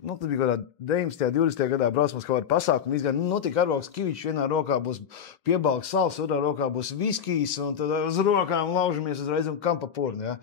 tas bija kaut kādā 19. 20. gadā braucams kaut kādā pasākumā, izgāja, notika Arvalks Kivičs, vienā rokā būs piebalgs sals, otrā rokā būs viskijs, un tad uz rokām laužamies uzreiz un kampapurni, ja.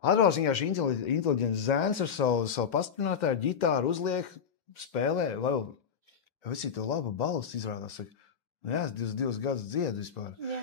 Arvalks vienkārši inteliģents zēns ar savu pastiprinātāju, ģitāru uzliek, spēlē, visi tev laba balss izrādās, saka, jā, es 2 gadus dziedu vispār. Jā.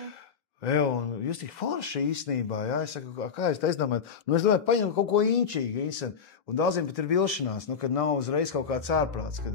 Un jūs tik forši īstenībā, jā, es saku, kā es domāju, es domāju, paņem kaut ko inčīgi, un daudziem pat ir vilšanās, kad nav uzreiz kaut kāds ārprāts, kad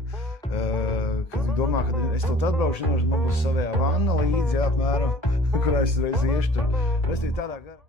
domā, ka es tot atbraukšu, man būs savējā vanna līdzi, jā, apmēram, kurā es uzreiz iešu tur. Es tī tādā garā.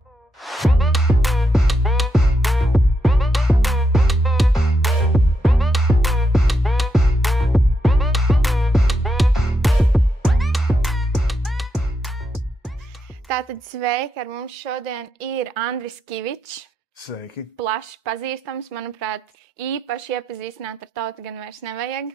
Tātad sveiki, ar mums šodien ir Andris Kivičs. Sveiki. Plaši pazīstams, manuprāt, īpaši iepazīstināt ar tautu gan vairs nevajag.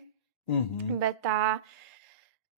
Bet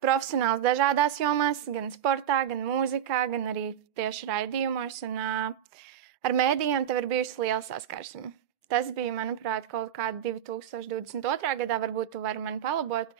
profesionāls dažādās jomās, gan sportā, gan mūzikā, gan arī tieši raidījumos. Un ar mēdījiem tev ir bijusi liela saskarsme. Tas bija, manuprāt, kaut kāda 2022. gadā, varbūt tu vari mani palabot,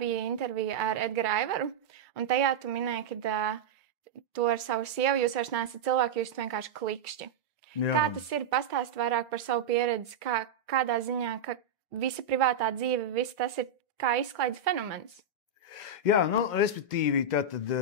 bija intervija ar Edgaru Aivaru. Un tajā tu minēji, ka tu ar savu sievu, jūs vairs neesat cilvēki, jūs vienkārši klikšķi. Jā. Kā tas ir? Pastāst vairāk par savu pieredzi, kādā ziņā, ka visa privātā dzīve, viss tas ir kā izklaides fenomens. Jā, respektīvi, tātad,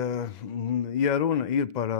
ja runa ir par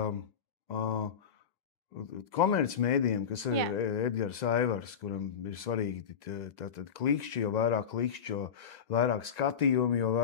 komercmēdījiem, kas ir Edgars Aivars, kuram ir svarīgi tātad klikšķi, jo vairāk klikšķi, jo vairāk skatījumi, jo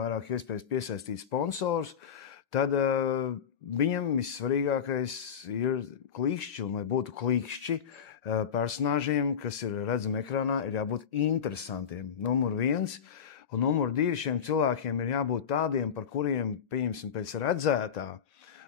vairāk iespējas piesaistīt sponsors, tad viņam vissvarīgākais ir klikšķi, un lai būtu klikšķi personāžiem, kas ir redzami ekrānā, ir jābūt interesantiem. Numur 1, un numur 2 šiem cilvēkiem ir jābūt tādiem, par kuriem, pieņemsim, pēc redzētā,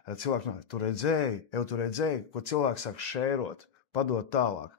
cilvēki, tu redzēji, ko cilvēks sāk šērot, padot tālāk.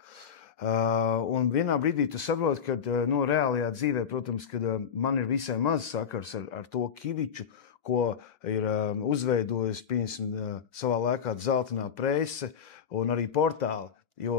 Un vienā brīdī tu saproti, ka reālajā dzīvē, protams, kad man ir visai maz sakars ar to Kiviču, ko ir uzveidojis, piemēram, savā laikā Zeltainā prese un arī portāli, jo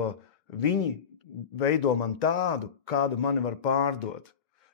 viņi veido man tādu, kādu mani var pārdot.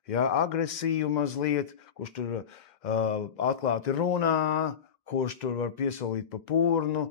Ja, agresīvu mazliet, kurš tur atklāti runā, kurš tur var piesolīt pa purnu,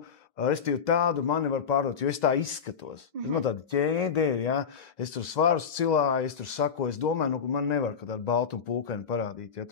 es tādu mani var pārdot, jo es tā izskatos. Man tāda ķēde ir, ja? Es tur svarus cilāju, es tur saku, es domāju, man nevar tādu baltu un pulkaini parādīt. Ja,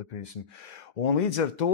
un līdz ar to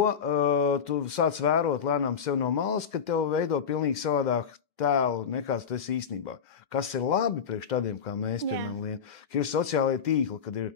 tu sāc vērot lēnām sev no malas, ka tev veido pilnīgi savādāk tēlu nekāds tu esi īstenībā. Kas ir labi priekš tādiem, kā mēs, piemēram, ka ir sociālajie tīkli, kad ir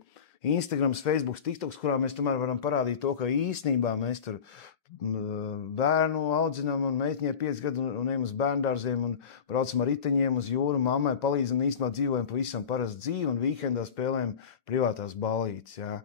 Instagrams, Facebooks, TikToks, kurā mēs tomēr varam parādīt to, ka īstenībā mēs tur bērnu audzinām un meitiņai 5 gadu un ejam uz bērndārziem un braucam ar riteņiem uz jūru, mammai palīdzam, īstenībā dzīvojam pavisam parastu dzīvi un vīkendā spēlējam privātās ballītes, jā.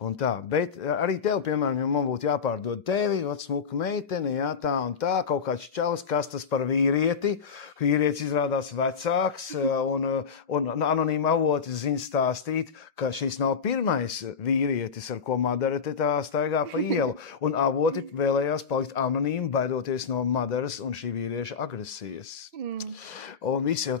Un tā, bet arī tev, piemēram, ja man būtu jāpārdod tevi, smuka meitene, jā, tā un tā, kaut kāds čalis, kas tas par vīrieti, vīrietis izrādās vecāks, un anonīmi avoti zina stāstīt, ka šis nav pirmais vīrietis, ar ko Madara te tā staigā pa ielu, un avoti vēlējās palikt anonīmi, baidoties no Madaras un šī vīrieša agresijas. Un visi jau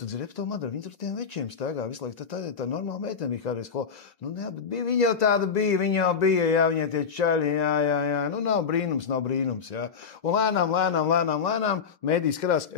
tu dzirdi, to Madara, viņi tur tiem večiem staigā visu laiku, tā normāla meitene bija kādreiz, jā, bet viņa jau tāda bija, viņa jau bija, jā, viņai tie čaļi, jā, nav brīnums, jā. Un lēnām, mēdī skatās,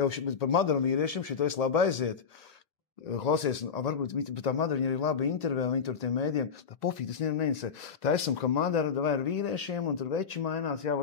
par Madaru vīriešiem šitais labi aiziet. Klausies, varbūt tā Madara viņai ir laba intervija, viņi tur tiem mēdījiem, tā pofī, tas neinteresē. Tā esam, ka Madara vai ar vīriešiem, un tur veči mainās, jā,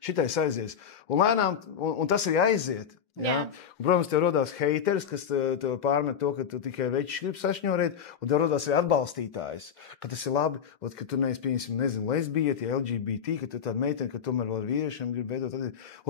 šitais aizies. Un lēnām, un tas arī aiziet. Ja? Un, protams, tev rodās heiteris, kas tev pārmet to, ka tu tikai večus grib sašņorēt, un tev rodās arī atbalstītājs, ka tas ir labi, ka tu neesi, nezinu, lesbieti, LGBT, ka tu tāda meitene, ka tomēr vēl ar vīriešiem grib veidot.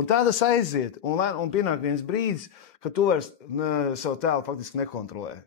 Un tā tas aiziet, un pienāk viens brīdis, ka tu vairs savu tēlu faktiski nekontrolē.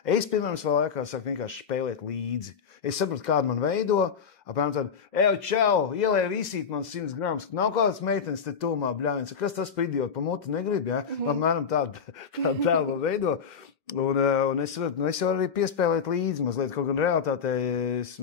Es, piemēram, savā laikā sāku vienkārši spēlēt līdzi. Es sapratu, kādu man veido, apmēram tādu, čau, ielēja visīt man 100 grams, nav kādas meitenes te tūmā bļāviens, kas tas pa idiotu, pa mutu negrib, ja? Apmēram tādu tēlu veido. Un es jau arī piespēlēt līdzi mazliet, kaut gan realitātē es,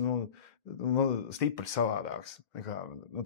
stipri savādāks.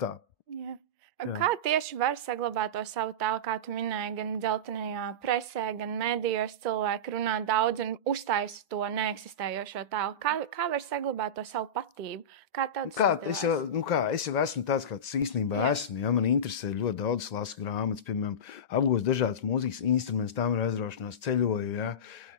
Tā. Jā. Kā tieši var saglabāt to savu tēlu, kā tu minēji, gan dzeltenajā presē, gan medijos cilvēki runā daudz un uztais to neeksistējošo tēlu? Kā var saglabāt to savu patību? Kā tev tas izdevās? Es jau esmu tāds, kāds īstenībā esmu. Ja? Man interesē ļoti daudz lasu grāmatas, piemēram, apgūst dažādas mūzikas instrumentus, tām ir aizraušanās, ceļoju, ja?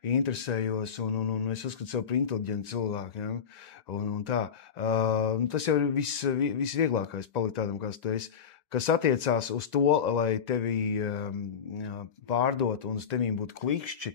Interesējos un es uzskatu sev par inteliģentu cilvēku. Ja? Un tā. Tas jau ir visvieglākais palikt tādam, kāds tu esi. Kas attiecās uz to, lai tevi pārdot un uz tevīm būtu klikšķi.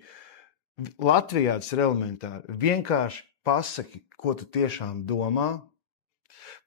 Latvijā tas ir elementāri. Vienkārši pasaki, ko tu tiešām domā,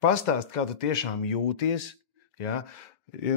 pastāst, kā tu tiešām jūties, ja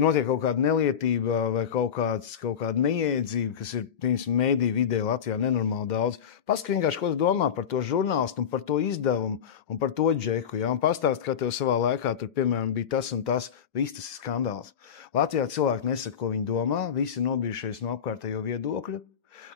notiek kaut kāda nelietība vai kaut kāda neiedzība, kas ir, piemēram, mēdīju vidē Latvijā nenormāli daudz. Pasaka vienkārši, ko tu domā par to žurnālistu un par to izdevumu un par to džeku, ja, un pastāst, kā tev savā laikā tur, piemēram, bija tas un tas, viss tas ir skandāls. Latvijā cilvēki nesaka, ko viņi domā, visi ir nobijušies no apkārtējo viedokļu,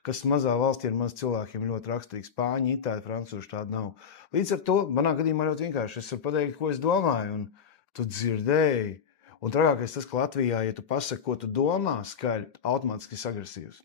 kas mazā valstī ar maz cilvēkiem ļoti raksturīgs. Spāņi, itāļi, francūži tāda nav. Līdz ar to, manā gadījumā ļoti vienkārši, es varu pateikt, ko es domāju, un tu dzirdēji. Un trakākais tas, ka Latvijā, ja tu pasaki, ko tu domā, skaļi, automātiski esi agresīvs.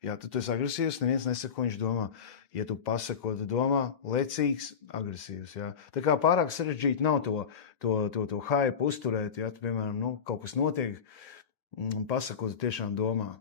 Jā, tu esi agresīvs, neviens nesaka, ko viņš domā. Ja tu pasaki, ko tu domā, lecīgs, agresīvs. Jā. Tā kā pārāk sarežģīti nav to hype uzturēt, ja tu, piemēram, kaut kas notiek un pasaki, ko tu tiešām domā.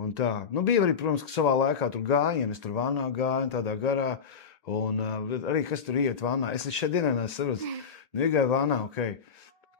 Un tā. Bija arī, protams, ka savā laikā tur gājienu, es tur vānā gāju, tādā garā, un arī kas tur iet vānā. Es līdz šeit dienā nesaprotu, iegāju vānā, ok.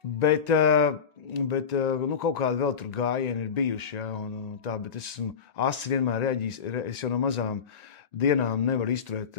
Bet kaut kāda vēl tur gājieni ir bijuši, ja, un tā, bet es esmu asi vienmēr reaģījis, es jau no mazām dienām nevaru izturēt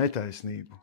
netaisnību.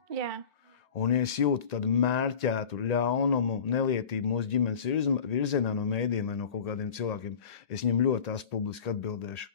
Un ja es jūtu tādu mērķētu ļaunumu, nelietību mūsu ģimenes virzienā no mēdījiem vai no kaut kādiem cilvēkiem, es viņam ļoti tās publiski atbildēšu.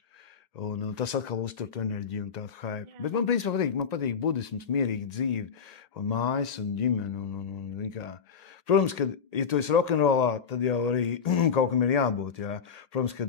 Un tas atkal uztur tu enerģiju un tādu hype. Bet man principā patīk budisms, mierīga dzīve un mājas un ģimene un vienkārši. Protams, ka, ja tu esi rokenrolā, tad jau arī kaut kam ir jābūt, jā. Protams, ka,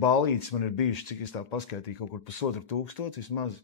ballītes man ir bijuši, cik es tā paskaitīju, kaut kur 1500 vismaz.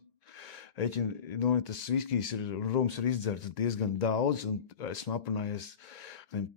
Tas viskijs rums ir izdzerts diezgan daudz, un esmu aprunājies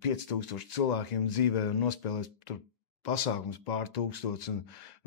5000 cilvēkiem dzīvē un nospēlējis tur pasākums pār 1000 un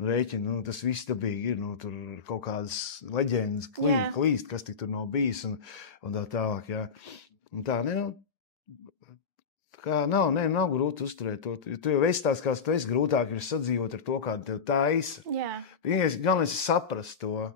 rēķinu, tas viss dabīgi ir, tur kaut kādas leģendas klīst, kas tik tur nav bijis un tā tālāk, jā. Un tā, nav grūti uzturēt to. Tu jau esi tāds, kāds tu esi, grūtāk ir sadzīvot ar to, kādu tev taisa. Galvenais ir saprast to.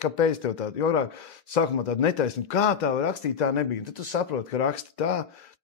Kāpēc tev tāda? Jo agrāk sākumā tāda netaisna, kā tā var rakstīt, tā nebija. Tad tu saproti, ka raksti tā,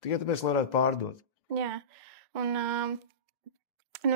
tikai tāpēc, lai varētu pārdot. Jā, un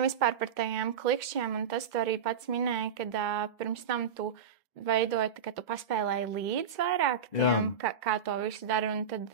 vispār par tajiem klikšķiem, un tas tu arī pats minēji, kad pirms tam tu veidoji, ka tu paspēlēji līdz vairāk tiem, kā to visu dara, un tad...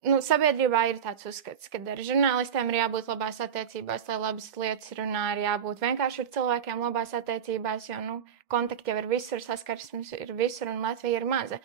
sabiedrībā ir tāds uzskats, ka ar žurnālistiem ir jābūt labās attiecībās, lai labas lietas runā, ir jābūt vienkārši ar cilvēkiem labās attiecībās, jo, kontakti jau ir visur, saskarsmes ir visur un Latvija ir maza.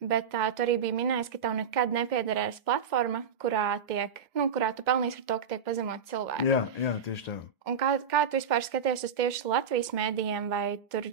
Bet tu arī biji minējis, ka tev nekad nepiederēs platforma, kurā tu pelnīsi ar to, ka tiek pazemot cilvēki. Jā, tieši tā. Un kā tu vispār skaties uz tieši Latvijas mēdījiem, vai tur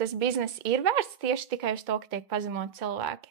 tas biznes ir vērsts tieši tikai uz to, ka tiek pazemot cilvēki?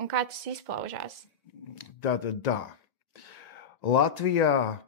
Un kā tas izplaužās? Tā. Latvijā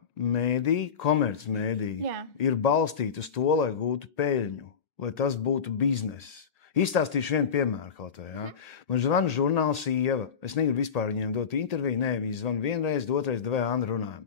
komercmēdī ir balstīti uz to, lai gūtu peļņu, lai tas būtu bizness. Izstāstīšu vienu piemēru kaut vai. Ja? Man zvana žurnāls Ieva. Es negribu vispār viņiem dot interviju. Nē, viņi zvana vienreiz, otrais devēja Andru runājam.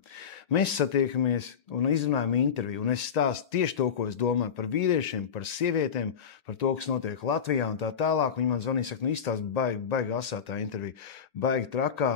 Mēs satiekamies un izrunājam interviju. Un es stāstu tieši to, ko es domāju par vīriešiem, par sievietēm, par to, kas notiek Latvijā un tā tālāk. Viņi man zvanīja, saka, izstāst baigi asā tā intervija, baigi trakā.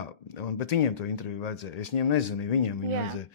Bet viņiem to interviju vajadzēja. Es viņiem nezvanīju, viņiem vajadzēja.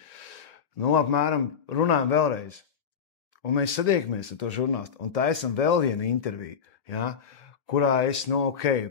Apmēram runājam vēlreiz. Un mēs satiekamies ar to žurnālistu. Un tā esam vēl viena intervija. Ja, kurā es,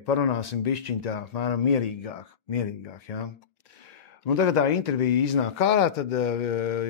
parunāsim bišķiņ tā, apmēram mierīgāk, ja. Tagad tā intervija iznāk ārā, tad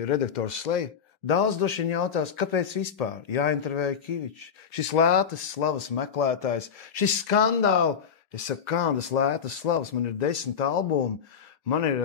redaktors slēj. Daudz droši vien jautās, kāpēc vispār jāintervēja Kivičs? Šis lētas slavas meklētājs, šis skandāli. Es saku, kādas lētas slavas, man ir 10 albumi, man ir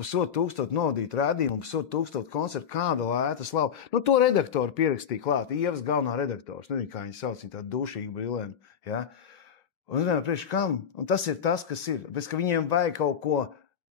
1500 novadītu rādījumu, 1500 koncertu, kāda lēta slava. To redaktoru pierakstīja klāt, Ievas galvenā redaktors, nezinu, kā viņi sauc, viņa tāda dušīga brilēna, ja. Un es domāju, priekš kam? Un tas ir tas, kas ir, bet ka viņiem vajag kaut ko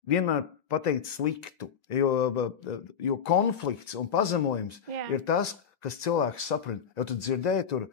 vienmēr pateikt sliktu, jo konflikts un pazemojums ir tas, kas cilvēks saprina. Jo tu dzirdēji tur,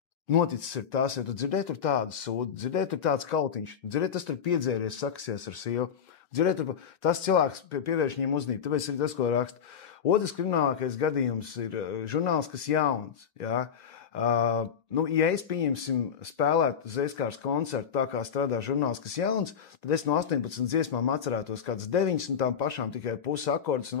noticis ir tas, jo tu dzirdēji tur tādu sūdu, dzirdēji tur tāds kautiņš, dzirdēji tas tur piedzēries, saksies ar sievu, dzirdēji tur tas cilvēks pievērš viņiem uzmanību, tāpēc ir tas, ko raksta. Otrs kriminālākais gadījums ir žurnāls, kas jauns, jā. Ja es pieņemsim spēlēt uz Eiskārs koncertu tā kā strādā žurnāls, kas jauns, tad es no 18 dziesmām atcerētos kādas 9 un tām pašām tikai pusi akordus un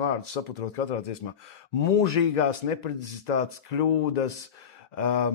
vārdus saputrot katrā dziesmā. Mūžīgās neprecizitātes, kļūdas,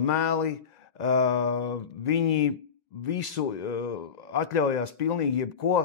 meli, viņi visu atļaujās pilnīgi jebko,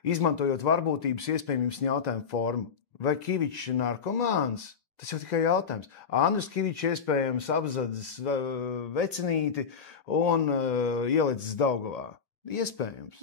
izmantojot varbūtības iespējamības jautājumu formu. Vai Kivičs ir narkomāns? Tas jau tikai jautājums. Andris Kivičs iespējams apzadzis vecinīti un ielicis Daugavā. Iespējams.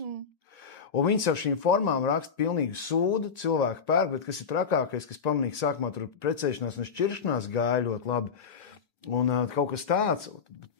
Un viņš ar šīm formām raksta pilnīgu sūdu, cilvēku pērk, bet kas ir trakākais, kas pamanīja sākumā tur precēšanās un šķiršanās gāja ļoti labi. Un kaut kas tāds,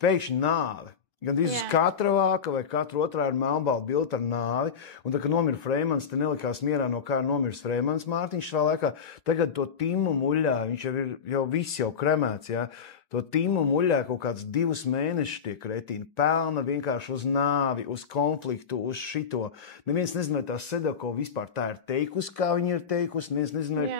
pēkšņi nāve. Gandrīz uz katra vāka vai katra otrā ir melnbalta bilde ar nāvi. Un tā, kad nomira Freimans, te nelikās mierā, no kā nomirs Freimans Mārtiņš savā laikā. Tagad to Timu muļā, viņš jau viss jau kremēts, jā. To Timu muļā kaut kāds 2 mēnešus tie kretīni pelna vienkārši uz nāvi, uz konfliktu, uz šito. Neviens nezina, vai tā Sedako vispār tā ir teikusi, kā viņa ir teikusi. Neviens nezina, vai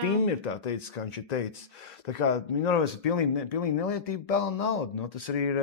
Tim ir tā teicis, kā viņš ir teicis. Tā kā viņi norvēs pilnīgi nelietība pelna naudu. No, tas arī ir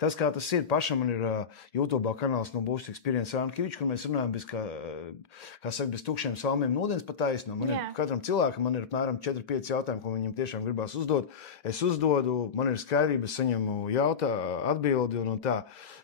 tas, kā tas ir. Pašam man ir YouTube kanāls no Boost Experience Rāna Kivičs, kur mēs runājam bez tukšiem salmiem un ūdens pa taisno. Katram cilvēkam man ir apmēram 4-5 jautājumi, ko viņam tiešām gribās uzdot. Es uzdodu, man ir skaidrība, es saņemu atbildi un tā.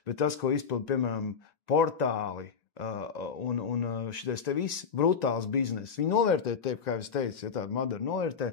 Bet tas, ko izpild, piemēram, portāli un šitais te viss brutāls biznes. Viņi novērtē tevi, kā es teicu, ja tāda madara novērtē.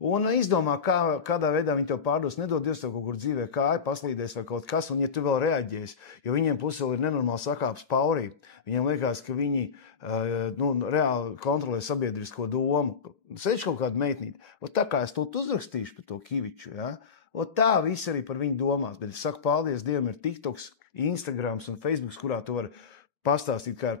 Un izdomā, kādā veidā viņi tev pārdos, nedod Dievs tev kaut kur dzīvē kāja, paslīdēs vai kaut kas, un ja tu vēl reaģēsi, jo viņiem pusē ir nenormāli sakāps paurī, viņiem liekas, ka viņi reāli kontrolē sabiedrisko domu. Sēž kaut kādu meitnīti. Un tā kā es to uzrakstīšu par to Kiviču, ja? Un tā viss arī par viņu domās. Bet es saku, paldies Dievam, ir TikToks, Instagrams un Facebooks, kurā tu vari pastāstīt, kā ir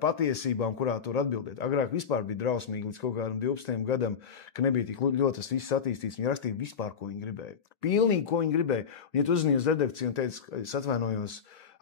patiesībām, kurā tur atbildēt. Agrāk vispār bija drausmīgi līdz kaut kādam 12 gadam, ka nebija tik ļoti tas viss attīstīts. Viņi rakstīja vispār, ko viņi gribēja. Pilnīgi, ko viņi gribēja. Un ja tu uzzini uz redakciju un teici, es atvainojos,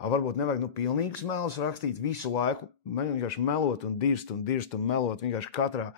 varbūt nevajag pilnīgus melus rakstīt visu laiku, man vienkārši melot un dirst un melot vienkārši katrā.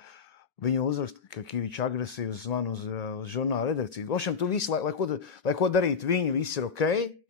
Viņu uzrakst, ka Kivičs agresīvi zvana uz žurnāla redakciju. Ošam, tu visu, lai ko darīt, viņi viss ir ok,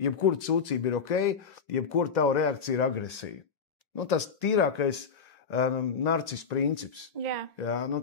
jebkura sūdzība ir ok, jebkura tava reakcija ir agresija. Tas tīrākais narcis princips. Jā,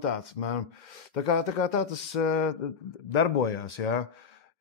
tāds, mēram. Tā kā tā tas darbojās, jā.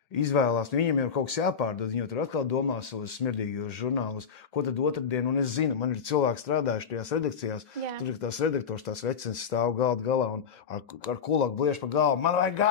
Izvēlās. Viņiem jau kaut kas jāpārdod, viņi jau tur atkal domā savus smirdīgos žurnālus. Ko tad otrdien, un es zinu, man ir cilvēki strādājuši tajās redakcijās, tur ir tās redaktors, tās vecenes stāv galda galā un ar kulaku bliež pa galvu. Man vajag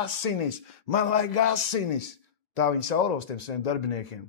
asinis! Tā viņi sauros tiem saviem darbiniekiem.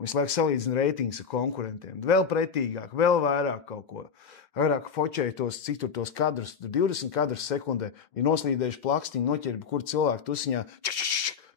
Visu laiku salīdzina reitingus ar konkurentiem. Vēl pretīgāk, vēl vairāk kaut ko. Agrāk fočēja cik tur tos kadrus, 20 kadrus sekundē. Viņi noslīdējuši plakstiņu, noķerbi, kur cilvēku tusiņā,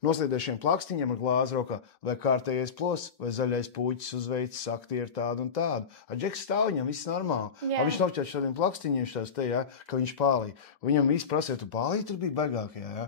noslīdējušiem plakstiņiem ar glāzi rokā, vai kārtējais plos, vai zaļais puķis uz veicis, aktieri tādu un tādu. Ar Džeks stāv viņam, viss normāli. Viņš noķer šādiem plakstiņiem šās te, ka viņš pālīja. Viņam viss prasīja, tu pālīji, tur bija baigākajā, jā.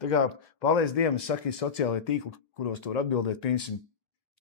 Tā kā, paldies Dievam, es saku, sociālajie tīkli, kuros tur atbildēt, piemēram,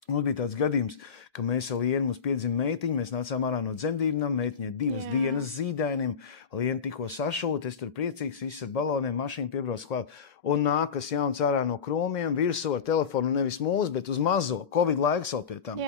mums bija tāds gadījums, ka mēs ar Lienu mums piedzima meitiņu, mēs nācām ārā no dzemdībām, meitiņai 2 dienas zīdainim, Liena tikko sašūta, es tur priecīgs, viss ar baloniem, mašīna piebrauc klāt, un nākas jauns ārā no krūmiem, virsū ar telefonu nevis mūsu, bet uz mazo, Covid laiks vēl pie tam.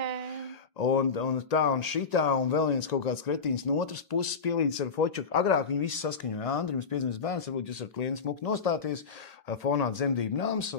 Un tā un šitā, un vēl viens kaut kāds kretīns no otras puses pielīdz ar foču. Agrāk viņi visi saskaņoja, Andri, jums piedzimis bērns, varbūt jūs ar klientu smuki nostāties, fonā dzemdību nams,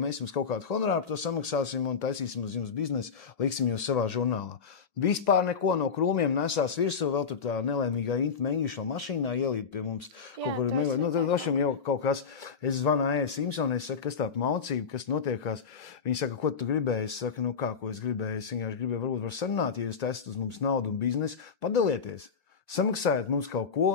mēs jums kaut kādu honorāru par to samaksāsim un taisīsim uz jums biznesu, liksim jūs savā žurnālā. Vispār neko no krūmiem nesās virsū, vēl tur tā nelēmīgā Inta Meņģišo mašīnā ielīd pie mums. Kaut kur tad došam jau kaut kas, es zvanu A.E. Simpsonai, es saku, kas tā maucība, kas notiekās. Viņi saka, ko tu gribēji? Es saku, ko es gribēju? Es vienkārši gribēju, varbūt var sarunāt, ja jūs taisat uz mums naudu un biznesu, padalieties. Samaksājiet mums kaut ko,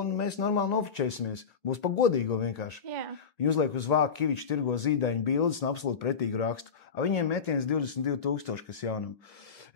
un mēs normāli nofočēsimies. Būs pa godīgo vienkārši. Viņi uzliek uz vāku Kivičs tirgo zīdaiņu bildes un absolūti pretīgu rakstu. Viņiem metiens 22,000, kas jaunam.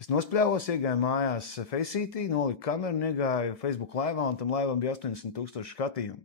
Es nospļāvos, iegāju mājās Faceitī, noliku kameru un iegāju Facebook laivā, un tam laivam bija 80,000 skatījumu.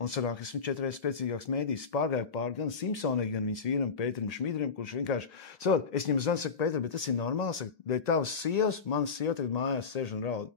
Un sanāk, esmu 4 reizes spēcīgāks mēdījis. Pārgāju pār gan Simpsonai, gan viņas vīram Pēterim Šmidrim, kurš vienkārši, saprot, es viņam zvanu, saku, Pēter, bet tas ir normāli, saku, dēļ tavas sievas, manas sieva tagad mājās sēž un raud.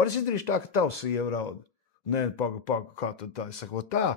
Var es izdarīšu tā, ka tavs sieva raud? Nē, paga, kā tad tā? Es saku, tā,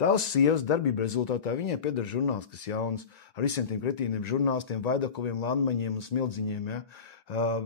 tavs sievas darbība rezultātā viņai pieder žurnāls, kas jauns, ar visiem tiem kretīniem žurnālistiem, Vaidakoviem, Landmaņiem un Smildziņiem, ja.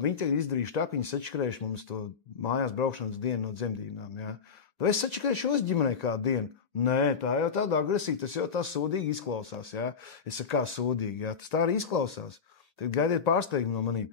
Viņi tagad izdarījuši tā, ka viņi sačakarējuši mums to mājās braukšanas dienu no dzemdībām, ja. Vai es sačakarēšu uz ģimenei kādu dienu? Nē, tā jau tāda agresija, tas jau tā sūdīgi izklausās, ja. Es saku, kā sūdīgi, ja, tas tā arī izklausās. Tad gaidiet pārsteigumu no manīm.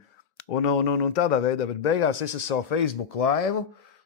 Un tādā veidā, bet beigās es ar savu Facebook laivu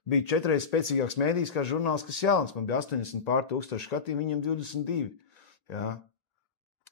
biju 4 reizes spēcīgāks mēdījis kā žurnāls, kas jauns. Man bija 80 pār 1000 skatījumu, viņam 22. Ja.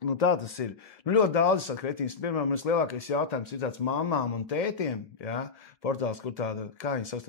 Nu, tā tas ir. Nu, ļoti daudz sakretīns. Piemēram, mums lielākais jautājums ir tāds mamām un tētiem, ja, portāls, kur tāda, kā viņi sauc,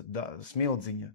Smildziņa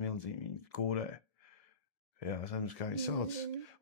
viņi kūrē. Jā, sapratu, kā viņi sauc.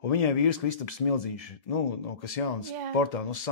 Un viņai vīrs Kristaps Smildziņš, kas jauns portāls,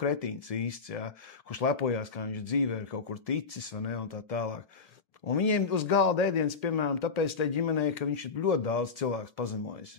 kretīns īsts, jā, kurš lepojās, kā viņš dzīvē ir kaut kur ticis, vai ne, un tā tālāk. Un viņiem uz galda ēdienas, piemēram, tāpēc tai ģimenei, ka viņš ir ļoti daudz cilvēks pazemojis.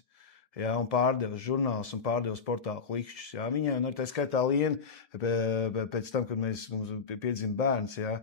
Jā, un pārdevis žurnālus un pārdevis portālu klikšķus. Jā, viņai, un tā skaitā Liena, pēc tam, kad mums piedzima bērns, jā,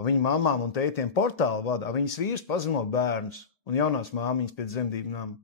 viņa mamām un tētiem portālu vadā, viņas vīrs pazemo bērnus un jaunās māmiņas pēc dzemdībām.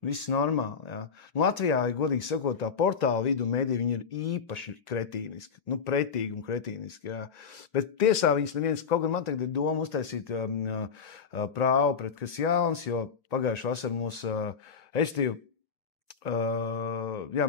Viss normāli, jā. Latvijā, godīgi sakot, tā portāla vidu mediji, viņi ir īpaši kretīniski, pretīgi un kretīniski, jā. Bet tiesā viņas neviens, kaut gan man tagad ir doma uztaisīt prāvu pret kas jauns, jo pagājuši vasar mūs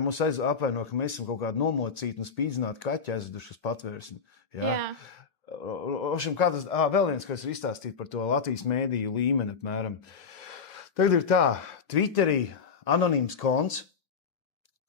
mūs apvaino, ka mēs esam kaut kādu nomocīti un spīdzināti kaķi aizveduši uz patvērsni, jā. Vēl viens, ko es izstāstīju par to Latvijas mēdīju līmeni apmēram. Tagad ir tā, Twitterī anonīms konts,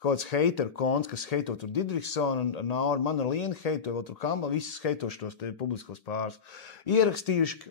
kaut kāds heiteru konts, kas heito tur Didriksonu, Nauru, man ar Lienu heito, vēl tur Kamba, visus heitoši tos te publiskos pāris. Ierakstījuši,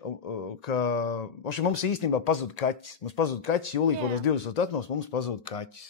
ka mums īstenībā pazūd kaķis. Mums pazūd kaķis jūlijā, kaut 20 atmos, mums pazūd kaķis.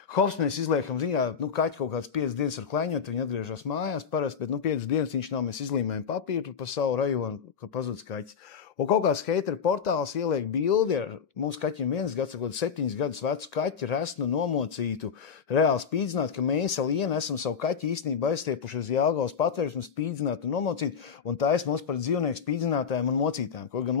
Hops mēs izliekam, kaķi kaut kāds 5 dienas ar kleņot, viņi atgriežas mājās parasti, bet 5 dienas viņš nav, mēs izlīmējam papīru pa savu rajonu, ka pazudis kaķis. Un kaut kāds heiteru portāls ieliek bildi ar mums kaķim 1 gads, 7 gadus vecu kaķi, resnu, nomocītu, reāli spīdzināt, ka mēs ar Lienu esam savu kaķi īstenībā aizstiepuši uz Jelgavas patvērsmi, spīdzināt un nomocīt, un tā es mums par dzīvnieku spīdzinātājiem un mocītājiem. Kaut gan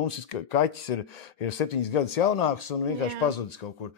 mums kaķis ir 7 gadus jaunāks un vienkārši pazudis kaut kur.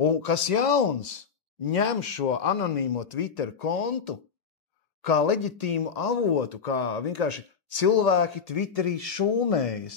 Un kas jauns? Ņem šo anonīmo Twitter kontu kā leģitīmu avotu, kā vienkārši cilvēki Twitterī šūmējas.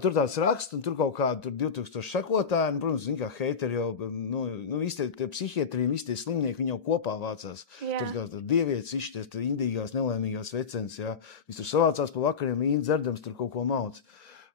Tur tāds raksts, un tur kaut kādi 2000 sekotāji, protams, kā heiteri jau, visi tie psihiatri, visi tie slimnieki, viņi jau kopā vācās. Tur kā dievietes izšķies, indīgās, nelēmīgās vecenes, jā. Viņi tur savācās pa vakariem, vīnu dzerdams, tur kaut ko mauc.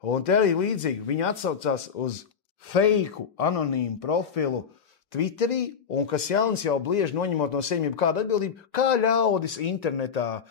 Un te arī līdzīgi, viņi atsaucās uz feiku anonīmu profilu Twitterī, un kas jauns jau blieži noņemot no sevis kādu atbildību, kā ļaudis internetā,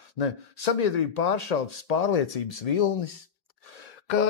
sabiedrība pāršautas pārliecības vilnis, ka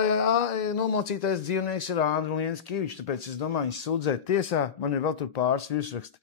nomocītais dzīvnieks ir Andrulienis Kivičs, tāpēc es domāju, viņš sūdzēt tiesā, man ir vēl tur pāris virsraksti,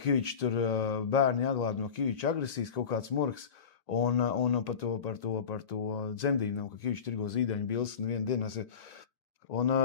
Kivičs tur bērni jāglāb no Kiviča agresijas, kaut kāds murgs, un par to dzemdību, ka Kivičs tirgo zīdaiņu bildes un vienu dienās ir. Un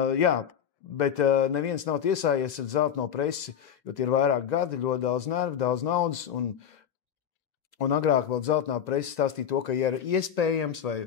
bet neviens nav tiesājies ar zeltno presi, jo tie ir vairāk gadi, ļoti daudz nervu, daudz naudas, un agrāk vēl zeltnā presa stāstīja to, ka ja ir iespējams, vai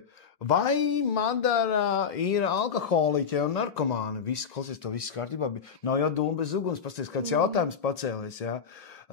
Madara ir alkoholiķe un narkomāni. Visi, klausies, to viss kārtībā bija. Nav jau dūma bez uguns, pasties, kāds jautājums pacēlies, jā.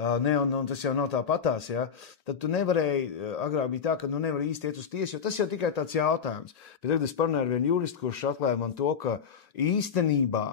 Un tas jau nav tāpatās, jā. Tad tu nevarēji, agrāk bija tā, ka nevar īsti iet uz tiesu, jo tas jau tikai tāds jautājums. Bet tagad es parunāju ar vienu juristu, kurš atklāja man to, ka īstenībā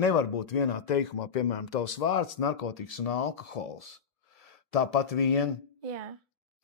nevar būt vienā teikumā, piemēram, tavs vārds, narkotikas un alkohols. Tāpat vien. Jā.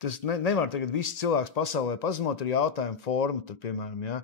Tas nevar tagad viss cilvēks pasaulē pazemot ar jautājumu formu, tad, piemēram, jā,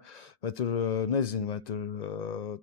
vai tur, nezinu, vai tur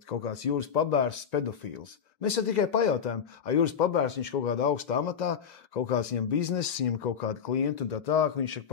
kaut kāds jūras pabērs pedofīls. Mēs jau tikai pajautājam, jūras pabērs, viņš kaut kādā augstā amatā, kaut kāds viņam bizness, viņam kaut kāda klienta un tā tālāk, viņš ir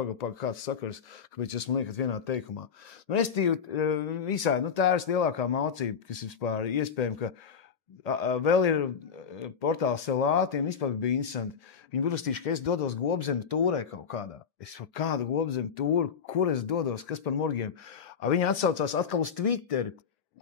kāds sakars, kāpēc jūs man liekat vienā teikumā. Visādi, tā ir lielākā mācība, kas vispār iespējams, ka vēl ir portāls Selātiem, vispār bija interesanti. Viņi uzrakstījuši, ka es dodos Gobzemi tūrē kaut kādā. Es par kādu Gobzemi tūru, kur es dodos, kas par murgiem. Viņi atsaucās atkal uz Twitteri.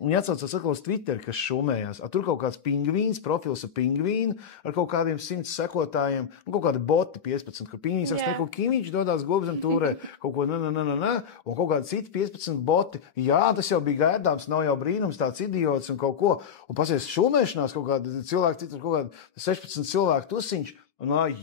un jāatsaucās atkal uz Twitter, kas šumējās. Tur kaut kāds pingvīns, profils ar pingvīnu, ar kaut kādiem 100 sekotājiem, un kaut kādi boti 15, kur pingvīns raksta, ko Kimiņš dodās gobzem turē, kaut ko un kaut kādi citi 15 boti. Jā, tas jau bija gaidāms, nav jau brīnums, tāds idiots un kaut ko. Un pasies šumēšanās kaut kādi cilvēki, citur kaut kādi 16 cilvēku tusiņš.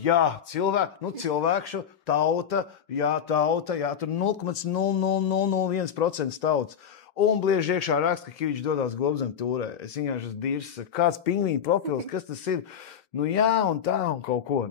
Jā, cilvēkšu tauta, tur 0,00001% tautas. Un blieži iekšā raksta, ka Kivičs dodās gobzem turē. Es vienkārši esmu dīrs, kāds pingvīna profils, kas tas ir? Jā, un tā, un kaut ko,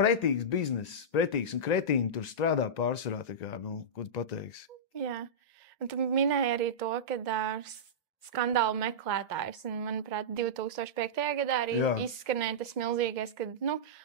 pretīgs biznes, pretīgs, un kretīni tur strādā pārsvarā, tā kā, ko tu pateiksi? Jā, un tu minēji arī to, ka skandālu meklētājs. Un, manuprāt, 2005. gadā arī izskanēja tas milzīgais, ka,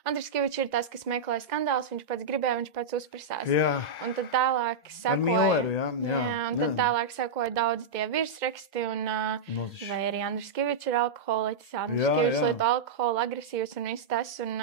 Andris Kivičs ir tas, kas meklē skandālus, viņš pats gribēja, viņš pats uzprasās. Jā. Un tad tālāk sekoja... Ar Milleru, tad tālāk sekoja daudz tie virsraksti, un vai arī Andris Kivičs ir alkoholiķis, Andris Kivičs lieto alkoholu, agresīvs un viss tas, un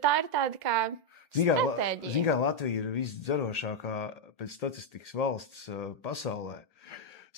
tā ir tāda kā stratēģija. Zin kā Latvija ir visdzerošākā pēc statistikas valsts pasaulē.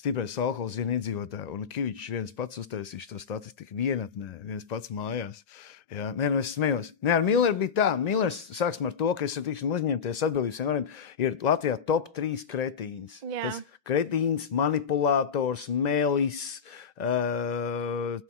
Stiprais alkohols vien iedzīvotāji, un Kivičs viens pats uztaisīja to statistiku vienatnē, viens pats mājās. Jā, es smējos. Ar Milleru bija tā. Millers, sāksim ar to, ka es uzņemties atbildības vienmēr, ir Latvijā top 3 kretīns. Tas kretīns, manipulātors, melis,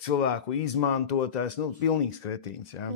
cilvēku izmantotājs, pilnīgs kretīns. Jā.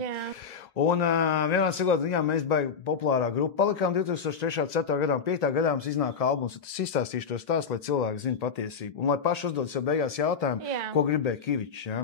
Un vienmēr sakot, mēs baigi populārā grupa palikām 2003. gadā un 5. gadā mums iznāk albums, tas izstāstīšu to stāstu, lai cilvēki zina patiesību. Un lai paši uzdod sev beigās jautājumu, ko gribēja Kivičs. Ja?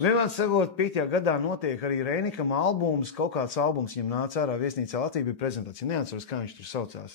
Vienmēr sakot, 5. gadā notiek arī Reinikam albums, kaut kāds albums viņam nāca ārā viesnīcā Latvija bija prezentācija. Neatceros, kā viņš tur saucās.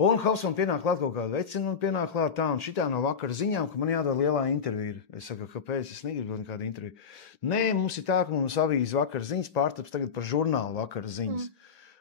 Un Hausam pienāk klāt kaut kāda vecina un pienāk klāt tā un šitā no vakara ziņām, ka man jādod lielā intervija. Es saku, kāpēc es negribu nekādu interviju. Nē, mums ir tā, ka mums avīzes vakara ziņas pārtaps tagad par žurnālu vakara ziņas.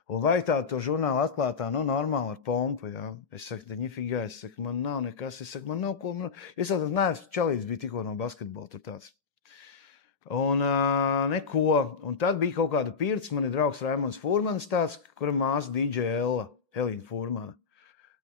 Un vai tā to žurnālu atklātā, normāli ar pompu, jā. Es saku, ņifigā, es saku, man nav nekas, es saku, man nav ko. Es saku, neesmu čalīts, bija tikko no basketbola tur tāds. Un neko. Un tad bija kaut kāda pirts, man ir draugs Raimons Furmans tāds, kura māsa DJ Ella, Helīna Furmana.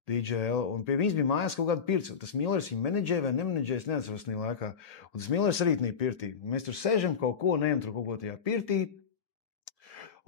DJ Ella, un pie viņas bija mājās kaut kāda pirts. Tas Millers viņu menedžēja vai nemenedžēja, es neatceros nī laikā. Un tas Millers arī nī pirtī. Mēs tur sēžam kaut ko, neejam tur kaut ko tajā pirtī.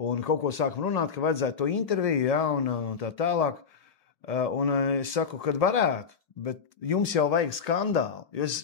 Un kaut ko sākam runāt, ka vajadzētu to interviju, un tā tālāk. Un es saku, kad varētu, bet jums jau vajag skandālu. Jo es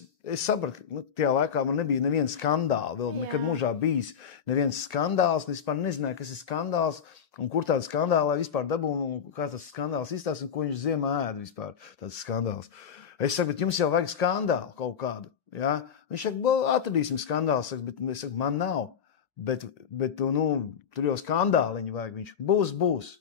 sapratu, tajā laikā man nebija neviens skandāls, vēl nekad mūžā bijis neviens skandāls, un es vispār nezināju, kas ir skandāls, un kur tāda skandālā vispār dabūna, un kā tas skandāls izstās, un ko viņš ziemā ēd vispār, tāds skandāls. Es saku, bet jums jau vajag skandālu kaut kādu, ja? Viņš saka, atradīsim skandālu, bet es saku, man nav. Bet tur jau skandāliņi vajag, viņš būs.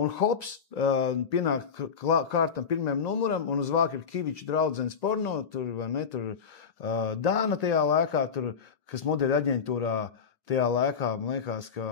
Un hops pienāk kārtam pirmajam numuram, un uz vāka ir Kivičs draudzenes porno, tur Dāna tajā laikā, kas modeļa aģentūrā tajā laikā, man liekas, ka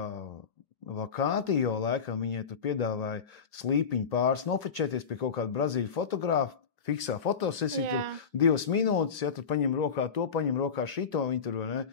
Vakātijo laikā viņai tur piedāvāja slīpiņu pāris nofečēties pie kaut kāda Brazīļu fotogrāfa, fiksā fotosesija, 2 minūtes, ja tur paņem rokā to, paņem rokā šito, viņi tur, vai ne?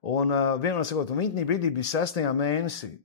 Un vienmēr sakot, viņa brīdī bija 6. mēnesī.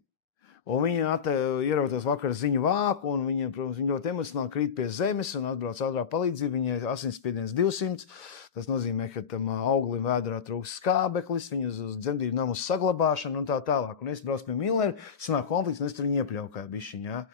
Un viņa ierauties vakar ziņu vāku, un viņa, protams, viņa ļoti emocionāli krīt pie zemes un atbrauc ātrā palīdzība. Viņai asinsspiediens 200. Tas nozīmē, ka tam auglim vēdrā trūks skābeklis, viņa uz dzemdību namus saglabāšanu un tā tālāk. Un es braucu pie Millera, sanāk konflikts, un es tur viņu iepļaukāju bišķiņā. Ja?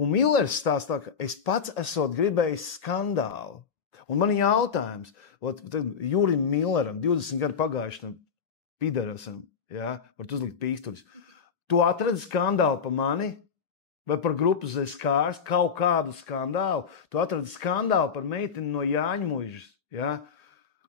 Un Millers stāsta, ka es pats esot gribējis skandālu. Un man ir jautājums, Jurim Milleram, 20 gadu pagājušam pidarasam, ja, var uzlikt pīkstuļus. Tu atradi skandālu par mani vai par grupu Zeskārs, kaut kādu skandālu. Tu atradi skandālu par meiteni no Jāņmuižas, ja,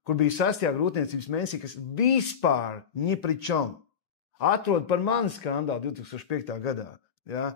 kur bija 6. grūtniecības mēnesī, kas vispār ņipričom atrod par mani skandālu 2005. gadā. Ja.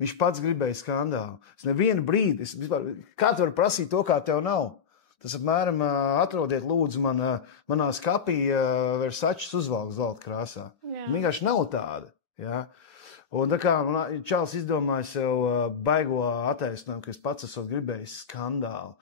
Viņš pats gribēja skandālu. Es nevienu brīdi, kā tu vari prasīt to, kā tev nav? Tas apmēram atrodiet lūdzu manā skapī Versačes uzvalku zelta krāsā. Vienkārši nav tāda. Ja? Un tā kā Čāls izdomāja sev baigo attaisnojumu, ka es pats esot gribējis skandālu.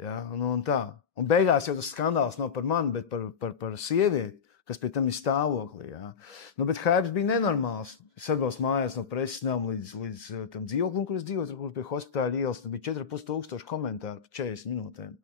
Ja? Un tā. Un beigās jau tas skandāls nav par mani, bet par sievieti, kas pie tam ir stāvoklī. Jā. Nu, bet hypes bija nenormāls. Es atbraucu mājās no preses nama līdz tam dzīvoklim, kur es dzīvoju, kur pie hospitāļa ielas, tad bija 4500 komentāru par 40 minūtēm.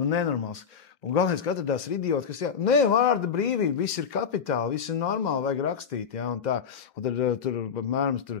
Nu, nenormāls. Un galvenais, ka atradās ir idioti, kas, jā, ne, vārda brīvība, viss ir kapitāli, viss ir normāli, vajag rakstīt, jā, un tā. Un tad tur, apmēram, tur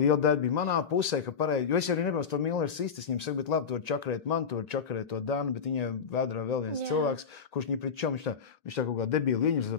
liela daļa bija manā pusē, ka pareizi, jo es arī nebraucu to Milleru sisti, es viņam saku, bet labi, to var čakarēt man, to var čakarēt to Danu, bet viņai vēdrā vēl viens cilvēks, kurš viņai pret čom, viņš tā kaut kā debīli ieņems,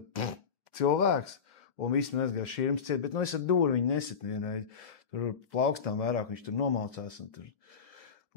cilvēks, un viss man aizgāja šķirms ciet, bet, nu, es ar dūru viņu nesit vienai, tur plaukstām vairāk, viņš tur nomaucās,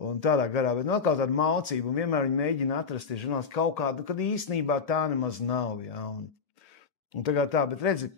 un tādā garā, bet, nu, atkal tāda maucība, un vienmēr viņi mēģina atrast, žurnāls kaut kādu, kad īstenībā tā nemaz nav, jā, un tagad tā, bet redzi,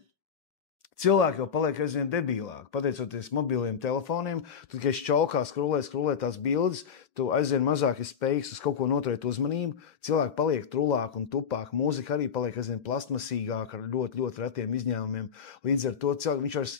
cilvēki jau paliek aizvien debīlāk, pateicoties mobiliem telefoniem, tu tikai šķolkā skrolē tās bildes, tu aizvien mazāk ir spējīgs uz kaut ko noturēt uzmanību, cilvēki paliek trulāk un tupāk, mūzika arī paliek aizvien plastmasīgāk ar ļoti, ļoti retiem izņēmumiem, līdz ar to cilvēki, viņš vairs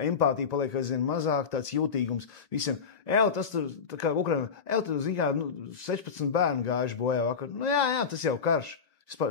empātija paliek aizvien mazāk, tāds jūtīgums visiem. Tas tur, tā kā Ukraina, tur, zin kā, 16 bērnu gājuši bojā vakar, nu jā, tas jau karš.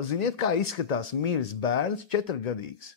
Ziniet, kā izskatās miris bērns 4-gadīgs?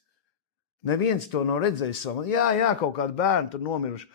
Neviens to nav redzējis savu. Jā, kaut kādi bērni tur nomiruši.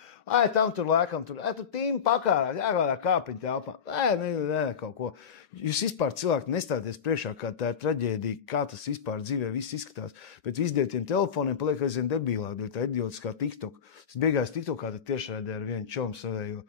Tam tur lēkam, tur tīm pakārā, kādā kāpiņa telpā. Nē, kaut ko. Jūs vispār cilvēki nestāties priekšā, kā tā ir traģēdija, kā tas vispār dzīvē viss izskatās. Bet izdietiem telefoniem paliek aizvien debilāk, dēļ tā idiotiskā TikTok. Es biegāju TikTokā, tad tiešraidē ar vienu čomu savējo.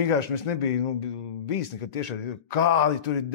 Vienkārši mēs nebija bijis nekad tiešraidē. Kādi tur ir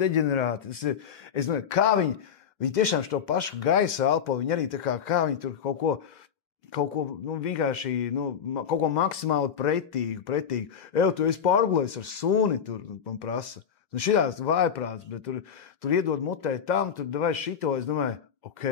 deģenerāti? Es domāju, kā viņi tiešām šo pašu gaisu elpo, viņi arī tā kā viņi tur kaut ko vienkārši, kaut ko maksimāli pretīgu. Tu esi pārgulējis ar suni, tur man prasa. Šitās vājprāts, bet tur iedod mutē tam, tur davai šito, es domāju, ok.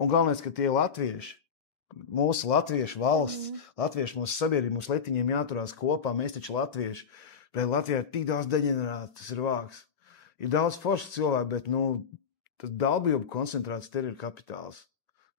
Un galvenais, ka tie latvieši, mūsu latviešu valsts, latviešu mūsu sabiedrība, mūsu letiņiem jāturās kopā, mēs taču latvieši. Bet Latvijā ir tik daudz deģenerāti, tas ir vāks. Ir daudz foršu cilvēku, bet, tas dalbību koncentrāts te ir kapitāls.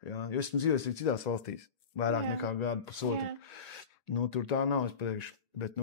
Jā, jo esmu dzīvojis arī citās valstīs, vairāk nekā gadu pusotru. Tur tā nav, es pateikšu. Bet,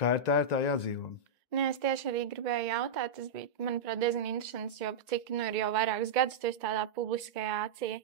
kā ir tā jādzīvo. Nē, es tieši arī gribēju jautāt, tas bija, manuprāt, diezgan interesants, jo cik, ir jau vairākus gadus tu esi tādā publiskajā acī.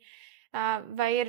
Vai ir,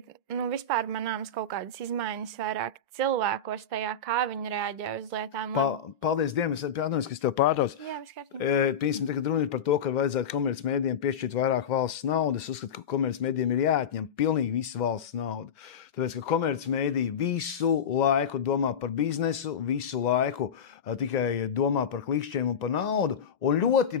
vispār manāms kaut kādas izmaiņas vairāk cilvēkos tajā, kā viņi reaģē uz lietām? Paldies Dievam, es atvainojos, ka es tev pārtraucu. Jā, viss kārtībā. Piemēram, tagad runa ir par to, ka vajadzētu komercmedijiem piešķirt vairāk valsts naudas. Es uzskatu, ka komercmedijiem ir jāatņem pilnīgi visa valsts nauda. Tāpēc, ka komercmediji visu laiku domā par biznesu, visu laiku tikai domā par klikšķiem un par naudu, un ļoti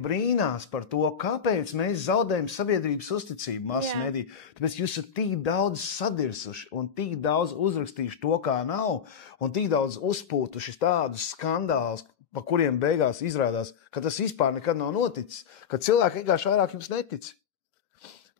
brīnās par to, kāpēc mēs zaudējam sabiedrības uzticību masu mediju. Tāpēc jūs esat tik daudz sadirsuši un tik daudz uzrakstījuši to, kā nav, un tik daudz uzpūtuši tādus skandālus, pa kuriem beigās izrādās, ka tas vispār nekad nav noticis, ka cilvēki vienkārši vairāk jums netic.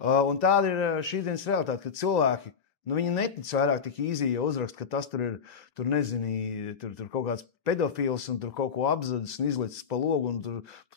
Un tāda ir šīs dienas realitāte, ka cilvēki viņi netic vairāk tik īzī, ja uzrakst, ka tas tur ir, tur kaut kāds pedofils un tur kaut ko apzadis un izlicis pa logu un tur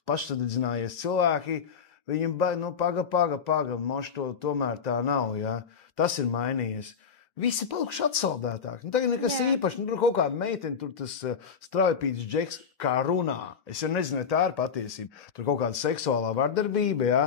pašsadedzinājies cilvēki. Viņam paga, moš to tomēr tā nav, jā. Tas ir mainījies. Visi palikuši atsaldētāki. Tagad nekas īpaši, tur kaut kāda meitene, tur tas straujpīts džeks kā runā. Es jau nezinu, vai tā ir patiesība. Tur kaut kāda seksuālā vardarbība, jā.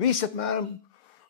Visi apmēram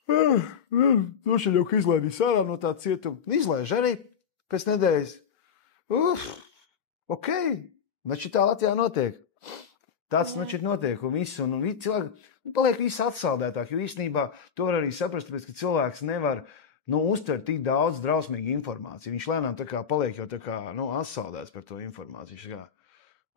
droši jau, ka izlaidīs ārā no tā cietuma. Izlaiž arī pēc nedēļas. Ok. Nači tā Latvijā notiek. Tāds nači notiek. Un cilvēki paliek visi atsaldētāk, jo īstenībā to var arī saprast, tāpēc, ka cilvēks nevar uztvert tik daudz drausmīgu informāciju. Viņš lēnām tā kā paliek jau tā kā atsaldēts par to informāciju. Viņš kā,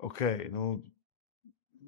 ok,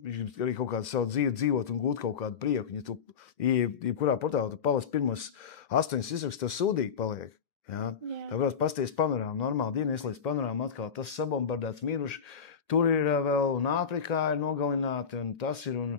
viņš grib arī kaut kādu savu dzīvi dzīvot un gūt kaut kādu prieku. Ja tu jebkurā portālā tu palas pirmos 8 izrakstus, tev sūdīgi paliek. Jā? Tāpēc pasties panorāmu, normāli dienu ieslēdz panorāmu, atkal tas sabombardēts miruši. Tur ir vēl un Āfrikā ir nogalināti, un tas ir, un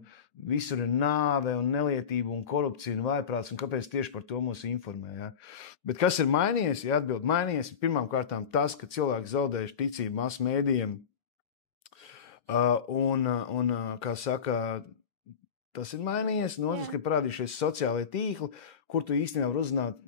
visur ir nāve, un nelietība, un korupcija, un vājprāts, un kāpēc tieši par to mūs informē. Ja? Bet kas ir mainījies? Ja atbild, mainījies pirmām kārtām tas, ka cilvēki zaudējuši ticību masu mēdījiem. Kā saka, tas ir mainījies. Otrs, ka parādījušies sociālai tīkli, kur tu īstenībā var uzzināt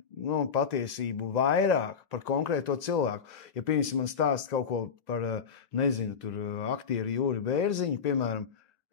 patiesību vairāk par konkrēto cilvēku. Ja, piemēram, man stāst kaut ko par, nezinu, tur aktieru Jūri Bērziņu, piemēram,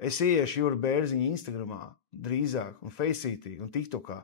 Es ieiešu Jūra Bērziņa Instagramā drīzāk, un Faceitī, un TikTokā,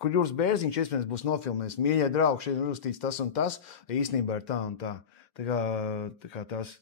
kur Jūras Bērziņš iespējams būs nofilmējis. Mīļie draugi, šeit ir uzrakstīts tas un tas, īstenībā ir tā un tā. Tā kā tās...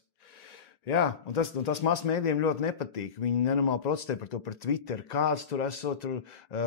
Jā, un tas masmēdiem ļoti nepatīk. Viņi nenormāli protestē par to, par Twitter, kāds tur esot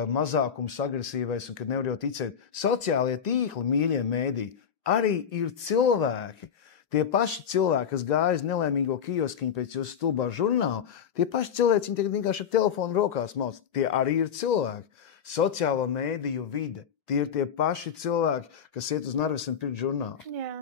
mazākums agresīvais, un kad nevar jau ticēt. Sociālie tīkli, mīļie mēdī, arī ir cilvēki. Tie paši cilvēki, kas gāja uz nelēmīgo kioskiņu pēc jūsu stulbā žurnāla, tie paši cilvēki, viņi tagad vienkārši ar telefonu rokās mauc. Tie arī ir cilvēki. Sociālo mēdīju vide. Tie ir tie paši cilvēki, kas iet uz narvis un pirkt žurnālu. Jā.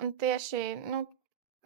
Un tieši,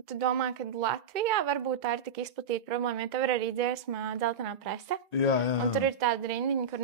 tu domā, ka Latvijā varbūt tā ir tik izplatīta problēma, jo tev ir arī dziesma Dzeltenā prese. Jā. Un tur ir tāda rindiņa, kur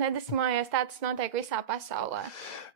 nedesmojas, tā tas notiek visā pasaulē.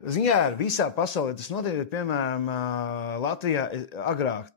Ziņā, visā pasaulē tas notiek, piemēram, Latvijā agrāk,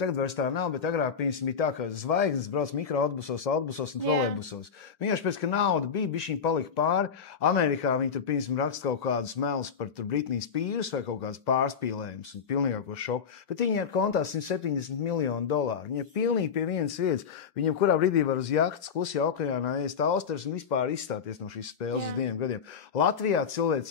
tagad vairs tā nav, bet agrāk, piemēram, bija tā, ka zvaigznes brauc mikroautobusos, autobusos un trolejbusos. Vienkārši pēc, ka nauda bija, bišķiņ palika pāri. Amerikā viņi tur, piemēram, raksta kaut kādus melus par tur Britney Spears vai kaut kādas pārspīlējumus un pilnīgāko šoku. Bet viņi ir kontā $170 miljonu. Viņi ir pilnīgi pie vienas vietas. Viņiem kurā brīdī var uz jahtas klusajā okeānā ēst austeres un vispār izstāties no šīs spēles uz 2 gadiem. Latvijā cilvēks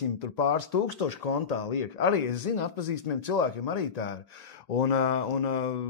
viņam tur pāris tūkstoši kontā liek. Arī es zinu, atpazīstamiem cilvēkiem arī tā ir. Un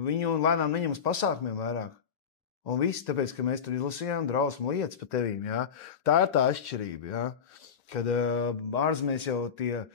viņu lēnām neņem uz pasākumiem vairāk. Un viss tāpēc, ka mēs tur izlasījām drausmu lietas par tevīm. Jā. Tā ir tā atšķirība. Jā. Kad ārzemēs jau tie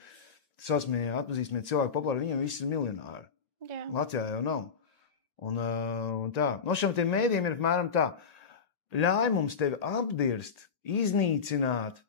saucamie atpazīstamie cilvēki populāri, viņiem visi ir miljonāri. Jā. Latvijā jau nav. Un tā. No šiem tiem mēdījiem ir apmēram tā. Ļauj mums tevi apdirst, iznīcināt,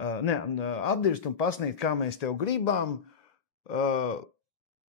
apdirst un pasniegt, kā mēs tev gribam,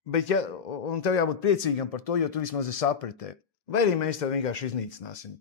bet un tev jābūt priecīgam par to, jo tu vismaz esi apritē. Vai arī mēs tev vienkārši iznīcināsim.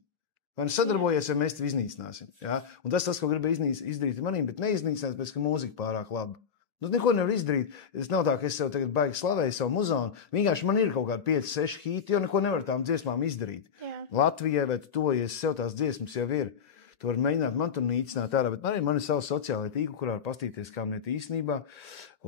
Vai nu sadarbojies, vai mēs tev iznīcināsim. Ja? Un tas, ko gribēju izdarīt manīm, bet neiznīcināt, pēc ka mūzika pārāk laba. Neko nevar izdarīt. Es nav tā, ka es sev tagad baigi slavēju savu muzonu. Vienkārši man ir kaut kādi 5-6 hīti, jo neko nevar tām dziesmām izdarīt. Jā. Latvijai vai tu tojies sev tās dziesmas jau ir. Tu vari mēģināt man tur nīcināt ārā, bet man ir savu sociālai tīklu, kurā var pastīties, kā man ir īstenībā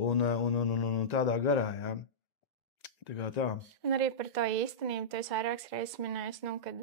un tādā garā, jā. Tā kā tā. Un arī par to īstenību, tu esi vairākas reizes minējis, kad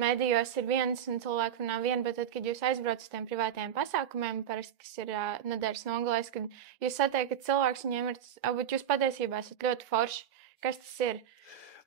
medijos ir viens un cilvēki runā vienu, bet tad, kad jūs aizbraucat uz tiem privātajiem pasākumiem, parasti, kas ir nedēļas nogalēs, kad jūs satiekat cilvēks, viņiem ir, bet jūs patiesībā esat ļoti forši. Kas tas ir?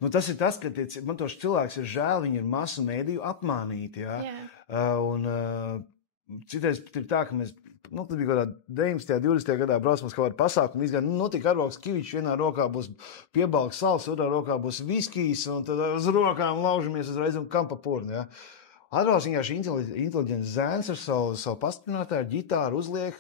Tas ir tas, ka man tos cilvēks ir žēl, viņi ir masu mēdīju apmānīti, jā. Un citreiz ir tā, ka mēs, tas bija kādā 19. 20. gadā braucam uz kaut kādu pasākumu, notika Arvalks Kivičs, vienā rokā būs piebalgs sals, otrā rokā būs viskijs, un tad uz rokām laužamies uzreiz un kampapurni, jā. Arvalks vienkārši inteliģents zēns ar savu pastiprinātāju, ģitāru uzliek,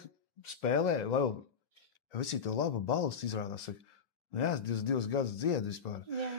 spēlē, visi tev laba balss izrādās, saka, jā, es 2 gadus dziedu vispār. Jā.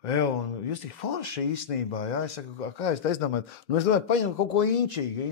Un jūs tik forši īstenībā, jā, es saku, kā es domāju, es domāju, paņem kaut ko inčīgi,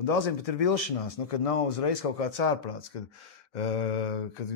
un daudziem pat ir vilšanās, kad nav uzreiz kaut kāds ārprāts, kad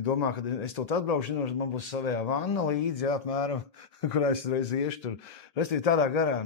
domā, ka es tot atbraukšu, man būs savējā vanna līdzi, jā, apmēram, kurā es uzreiz iešu tur, restīvi tādā garā,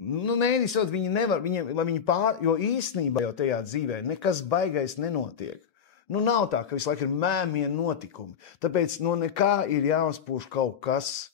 mēdīsot, viņi nevar, lai viņi jo īstenībā jau tajā dzīvē nekas baigais nenotiek. Nav tā, ka visu laiku ir mēmie notikumi, tāpēc no nekā ir jāuzpūš kaut kas.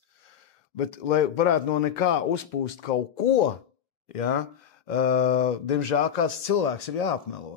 Bet, lai varētu no nekā uzpūst kaut ko, diemžēl kāds cilvēks ir jāapmelo.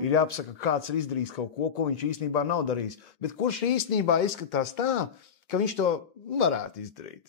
Ir jāpasaka, kāds ir izdarījis kaut ko, ko viņš īstenībā nav darījis. Bet kurš īstenībā izskatās tā, ka viņš to varētu izdarīt?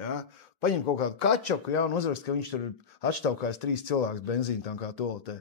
Ja? Paņem kaut kādu kačoku, un uzrakst, ka viņš tur atštaukājis 3 cilvēkus benzīntankā toaletē.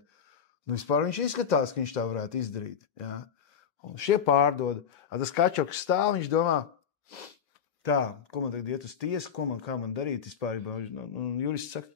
Vispār viņš izskatās, ka viņš tā varētu izdarīt. Ja? Un šie pārdod. Tas kačoks stāv, viņš domā, tā, ko man tagad iet uz tiesu, kā man darīt vispār. Jurists saka,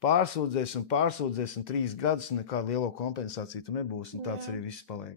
pārsūdzēs un 3 gadus un nekādu lielo kompensāciju tu nebūs, un tāds arī viss paliek.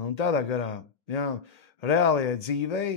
Un tādā garā, jā, reālajai dzīvei,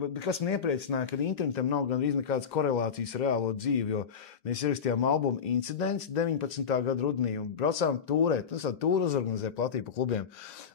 bet kas man iepriecināja, ka internetam nav gandrīz nekādas korelācijas ar reālo dzīvi, jo mēs ierakstījām albumu Incidents 19. gada rudenī un braucām tūrēt, tūru uzorganizēja platību pa klubiem.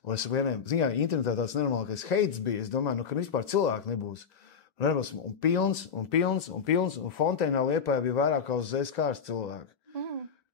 Un es saku, ziņā, internetā tāds nenormālākais heits bija, es domāju, ka vispār cilvēku nebūs. Un pilns, un Fonteinā Liepājā bija vairāk kā uz Zēskārs cilvēku.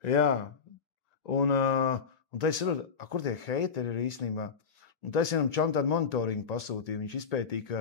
Jā, un tā es saprotu, kur tie heiteri ir īstenībā? Un tā es vienam čom tādu monitoringu pasūtīju. Viņš izpētīja, ka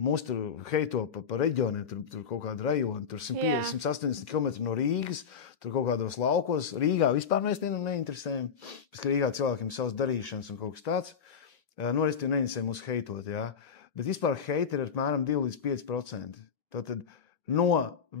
Mūs tur heito pa reģioniem, tur kaut kādu rajonu, tur 150, 180 km no Rīgas, tur kaut kādos laukos. Rīgā vispār mēs neinteresējam, pēc ka Rīgā cilvēkiem savas darīšanas un kaut kas tāds. Es tev neinteresēju mūs heitot, jā. Bet vispār heiti ir apmēram 2-5%. Tātad no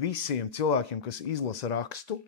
visiem cilvēkiem, kas izlasa rakstu,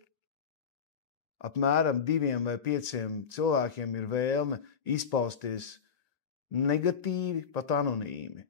apmēram 2 vai 5 cilvēkiem ir vēlme izpausties negatīvi, pat anonīmi.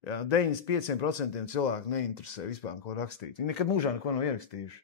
Jā, 95% cilvēku neinteresē vispār, ko rakstīt. Viņi nekad mūžā neko nav ierakstījuši.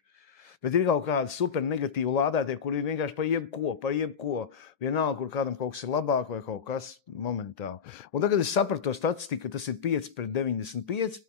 Bet ir kaut kāda super negatīva lādētie, kuri vienkārši pa jebko. Vienalga, kur kādam kaut kas ir labāk vai kaut kas momentāli. Un tagad es sapratu to statistiku, ka tas ir 5/95,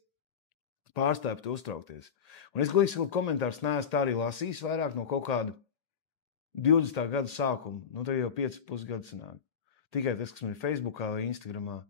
pārstāju par to uztraukties. Un es glīgs komentārus neesmu tā arī lasījis vairāk no kaut kāda 20. gada sākuma. Nu, tad jau 5,5 gadu sanāk. Tikai tas, kas man ir Facebookā vai Instagramā.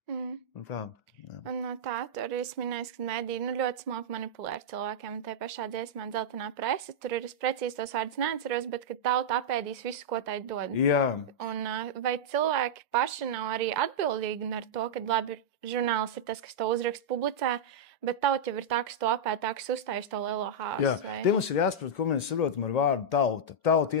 Un tā. Jā. Un no tā, tur es minēju, ka mēdīji ļoti smalki manipulē ar cilvēkiem. Un tajā pašā dziesmā Dzeltenā prese, tur ir, es precīzi tos vārdus neatceros, bet ka tauta apēdīs visu, ko tai dod. Jā. Un vai cilvēki paši nav arī atbildīgi ar to, ka labi, žurnāls ir tas, kas to uzrakst, publicē, bet tauta jau ir tā, kas to apēd, tā, kas uzstājas to lielo hāzu. Jā, te mums ir jāsaprot, ko mēs saprotam ar vārdu tauta. Tauta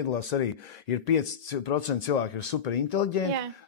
iedalās arī, ir 5% cilvēki ir superinteliģenti,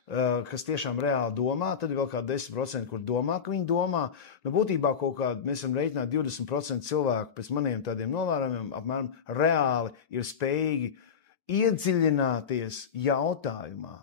kas tiešām reāli domā, tad ir vēl kā 10%, kur domā, ka viņi domā. Nu, būtībā kaut kādā, mēs varam reiķināt 20% cilvēku pēc maniem tādiem novērojumiem, apmēram reāli ir spējīgi iedziļināties jautājumā.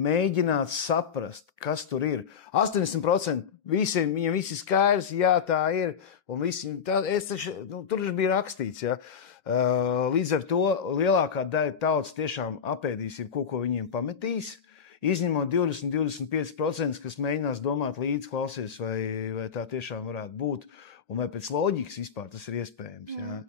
Mēģināt saprast, kas tur ir. 80% viņiem visi skaidrs, jā, tā ir. Un visi, tur bija rakstīts, ja. Līdz ar to lielākā daļa tautas tiešām apēdīs ko viņiem pametīs, izņemot 20-25%, kas mēģinās domāt līdz klausies, vai tā tiešām varētu būt, un vai pēc loģikas vispār tas ir iespējams. Ja.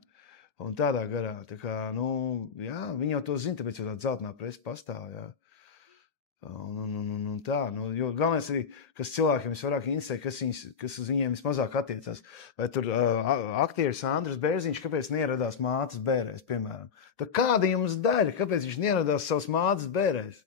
Un tādā garā, tā kā, jā, viņi jau to zina, tāpēc jau tā Dzeltenā prese pastāv, jā. Un tā, jo galvenais arī, kas cilvēkiem visvairāk interesē, kas uz viņiem vismazāk attiecās. Vai tur aktieris Andris Bērziņš, kāpēc neieradās mātes bērēs, piemēram? Tā kāda jums daļa, kāpēc viņš neieradās savas mātes bērēs?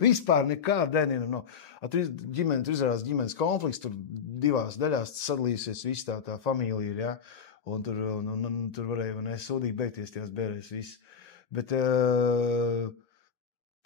Vispār nekāda daļa nav. Tur izrādās ģimenes konflikts, tur 2 daļās sadalījusies viss tā familija ir, ja? Un tur varēja sūdīgi beigties tajās bērēs viss. Bet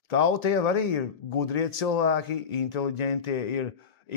tauta jau arī ir gudrie cilvēki, inteliģentie, ir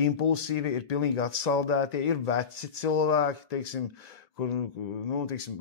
impulsīvi, ir pilnīgi atsaldētie, ir veci cilvēki, teiksim, kur,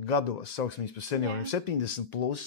gados, sauksim viņus par senioriem, 70+.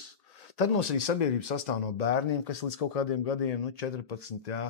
Tad mums arī sabiedrība sastāv no bērniem, kas līdz kaut kādiem gadiem, 14, jā.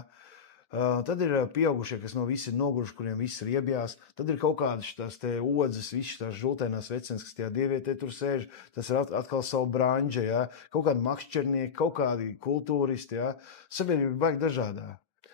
Tad ir pieaugušie, kas no visi ir noguruši, kuriem viss ir iebjās. Tad ir kaut kādas tās te odzes, visas tās žultainās vecenes, kas tajā dievietē tur sēž. Tas ir atkal savu branža, jā. Kaut kādi makšķernieki, kaut kādi kultūristi, jā. Sabiedrība ir baigi dažādā.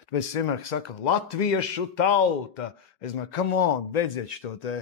Tāpēc es vienmēr saku, latviešu tauta. Es domāju, come on, beidziet šo te.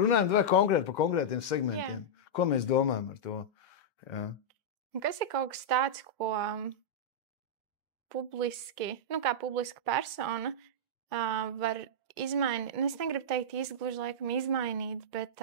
Runājam vai konkrēti par konkrētiem segmentiem. Jā. Ko mēs domājam ar to? Jā. Kas ir kaut kas tāds, ko publiski, kā publiska persona var izmainīt, es negribu teikt izgluži laikam izmainīt, bet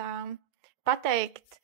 pateikt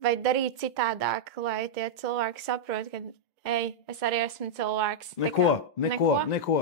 vai darīt citādāk, lai tie cilvēki saprot, ka es arī esmu cilvēks. Neko.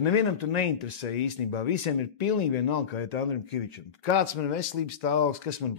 Nevienam tu neinteresē īstenībā. Visiem ir pilnīgi vienalga, kā ir Andrim Kivičam. Kāds man veselības stāvoklis, kas man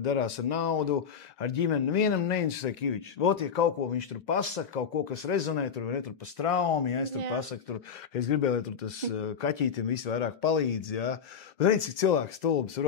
darās ar naudu, ar ģimeni. Nevienam neinteresē Kivičs. Vot, ja kaut ko viņš tur pasaka, kaut ko, kas rezonē, tur tur pa straumi, ja es tur pasaku, ka es gribēju, lai tur tas kaķītim visi vairāk palīdz, jā. Redz, cik cilvēks stulbs,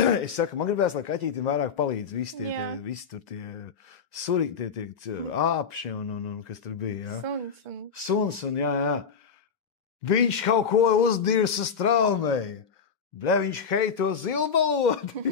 es saku, man gribēs, lai kaķītim vairāk palīdz, visi tur tie surīgi, tie āpši un kas tur bija, jā. Suns, jā. Viņš kaut ko uzdirsa straumēja. Viņš heito zilbalodu.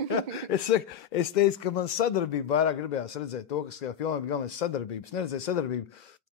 Es teicu, ka man sadarbība vairāk gribējās redzēt to, kas tajā filmā bija galvenais sadarbības. Neredzēju sadarbību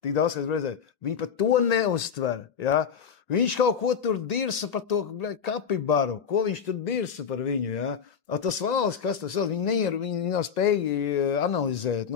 tik daudz, ka es redzēju. Viņi pat to neuztver, jā. Viņš kaut ko tur dirsa par to kapibaru. Ko viņš tur dirsa par viņu, jā. Tas valsts, kas tas ir, viņi nav spējīgi analizēt,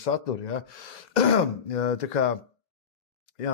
saturu, jā. Tā kā, jā,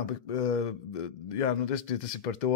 tas ir par to.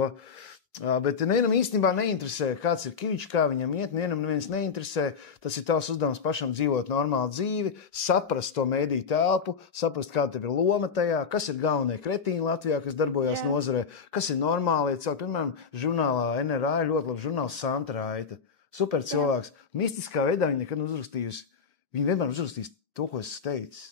Bet nevienam īstenībā neinteresē, kāds ir Kivičs, kā viņam iet, neviens neinteresē. Tas ir tavs uzdevums pašam dzīvot normālu dzīvi, saprast to mēdīju telpu, saprast, kāda tev ir loma tajā, kas ir galvenie kretīni Latvijā, kas darbojās nozarē, kas ir normālie cilvēki. Piemēram, žurnālā NRA ir ļoti labs žurnāls Santa Raita. Super cilvēks. Mistiskā veidā viņa nekad uzrakstījusi. Viņa vienmēr uzrakstīs to, ko es teicu,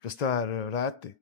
kas tā ir reti.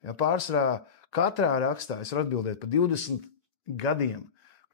Ja, pārsvarā katrā rakstā es varu atbildēt pa 20 gadiem.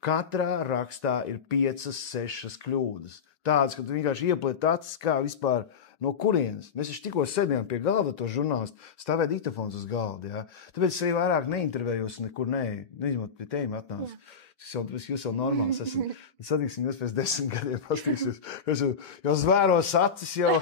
Katrā rakstā ir 5-6 kļūdas. Tādas, ka tu vienkārši iepliet acis, kā vispār no kurienes. Mēs tikko sēdējām pie galda to žurnālistu, stāvēja diktafons uz galda. Ja? Tāpēc es arī vairāk neintervējos nekur, neizņemot pie tēm atnācu. Jūs jau normāls esat. Satiksim jūs pēc 10 gadiem pastīsies. Jūs jau zvēros acis jau,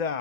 tā,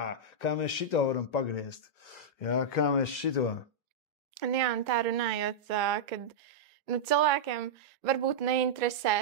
kā mēs šito varam pagriezt. Ja? Kā mēs šito. Jā, un tā runājot, kad cilvēkiem varbūt neinteresē,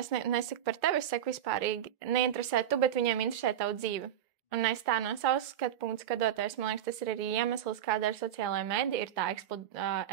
es nesaku par tevi, es saku vispārīgi, neinteresē tu, bet viņiem interesē tavu dzīvi. Un es tā no savas skatu punktu skatoties, man liekas, tas ir arī iemesls, kādēļ sociālajā mēdī ir tā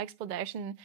eksplodēšana,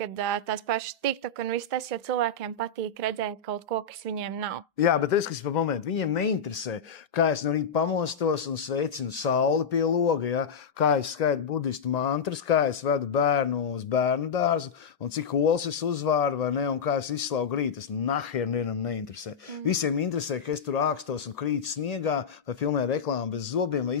kad tās pašas TikTok un viss tas, jo cilvēkiem patīk redzēt kaut ko, kas viņiem nav. Jā, bet es, kas pa momentu, viņiem neinteresē, kā es no rīta pamostos un sveicinu sauli pie loga, ja? Kā es skaitu budistu mantras, kā es vedu bērnu uz bērnu dārzu, un cik olas es uzvāru, vai ne, un kā es izslaugu rīt, tas naher nevienam neinteresē. Visiem interesē, ka es tur ākstos un krītu sniegā, vai filmē reklāmu bez zobiem, vai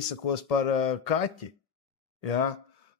izsakos par kaķi, ja?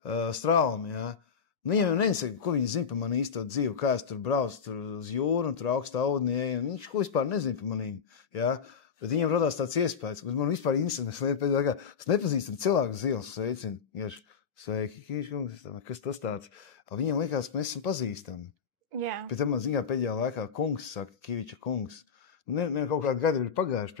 Strālami, ja? Viņam jau nesaka, ko viņi zina par mani īsto dzīvi, kā es tur braucu tur uz jūru un tur augstā ūdenī eju. Viņš ko vispār nezina par manīm. Ja? Bet viņam radās tāds iespējas, ka man vispār interesē, es nepazīstam cilvēku uz ielas sveicinu. Sveiki, Kīškungs, kas tas tāds? Viņam liekas, ka mēs esam pazīstami. Yeah. Pēc tam man ziņā pēdējā laikā kungs saka, Kiviča kungs. Kaut kādi gadi ir pagājuši,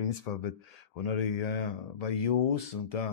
principā, bet, un arī, vai jūs un tā.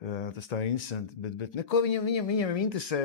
Tas tā ir interesanti, bet neko viņam interesē.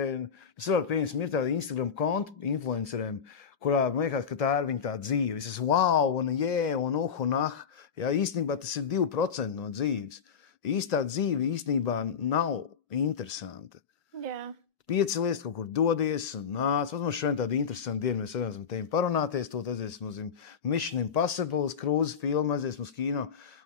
Es varu pieņemt, ir tādi Instagram konti influenceriem, kurā man liekas, ka tā ir viņa tā dzīve. Es esmu wow, un un ah. Jā, īstenībā tas ir 2% no dzīves. Īstā dzīve īstenībā nav interesanta. Jā. Piecelies, kaut kur dodies un nāc. Mums šodien tāda interesanta diena, mēs varam tiem parunāties, to aiziesim uz Mission Impossible, krūzes filmu, aiziesim uz kino.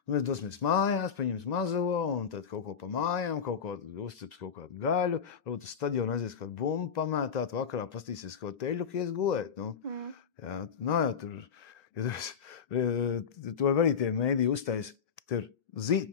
Mēs dosimies mājās, paņemsim mazo, un tad kaut ko pa mājām, kaut ko uzceps kaut kādu gaļu, varbūt uz stadionu aizies kādu bumbu pamētāt, vakarā pastīsies kaut teļu, kies gulēt. Jā, jau tur, to arī tie mēdī uztais. Tur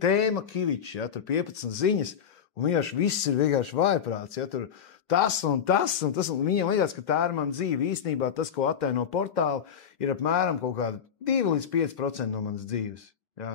tēma Kivičs, tur 15 ziņas, un vienkārši viss ir vienkārši vājprāts, tur tas un tas, un viņiem liekas, ka tā ir man dzīve. Īstenībā tas, ko attēno portāli, ir apmēram kaut kāda 2-5% no manas dzīves. Jā.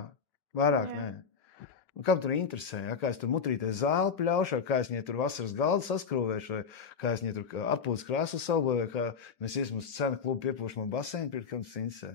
Vairāk, nē. Un kam tur interesē, ja? Kā es tur mutrītē zāli pļaušu, kā es viņai tur vasaras galdu saskrūvēšu, vai kā es viņai tur atpūtas krēslu salgoju, vai kā mēs iesim uz cenu klubu piepūšamo baseinu, pirkt, kam tas interesē.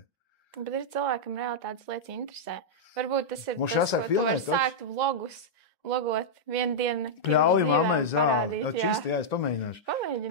Bet ir cilvēkam reāli tādas lietas interesē. Varbūt tas ir tas, ko tu vari sākt vlogot vienu dienu. Pļauju mammai zāli. Čisti, jā, es pamēģināšu.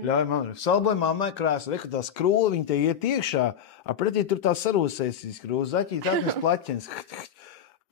Pļauju mammai. Salboju mammai krēslu, reku tā skrūva, viņa te iet iekšā, apretī tur tā sarūsēsīs skrūva, zaķīt atnes plaķens.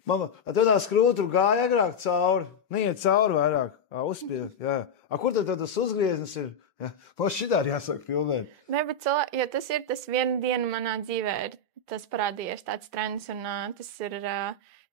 Mama, tev tā skrūva tur gāja agrāk cauri, neiet cauri vairāk, uzspied, jā. Kur tad tas uzgrieznis ir? Jā. Man šitā ir jāsaka filmēt. Ne, bet jo tas ir tas viena diena manā dzīvē, ir tas parādījies tāds trends, un tas ir,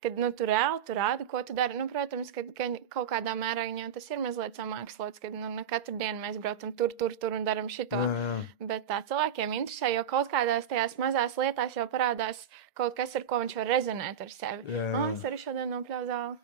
kad, tu reāli tu rādi, ko tu dari. Protams, ka kaut kādā mērā viņam tas ir mazliet samākslots, kad, katru dienu mēs braucam tur un daram šito. Jā. Bet tā cilvēkiem interesē, jo kaut kādās tajās mazās lietās jau parādās kaut kas, ar ko viņš var rezonēt ar sevi. Es arī šodien nopļauju zāli.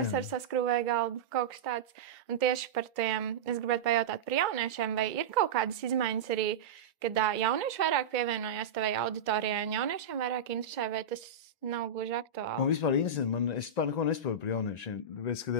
Es arī saskrūvēju galdu, kaut kas tāds. Un tieši par tiem, es gribētu pajautāt par jauniešiem, vai ir kaut kādas izmaiņas arī, kad jaunieši vairāk pievienojās tavai auditorijai un jauniešiem vairāk interesē, vai tas nav gluži aktuāli? Man vispār interesē, es vispār neko nesaprotu par jauniešiem. Tāpēc, kad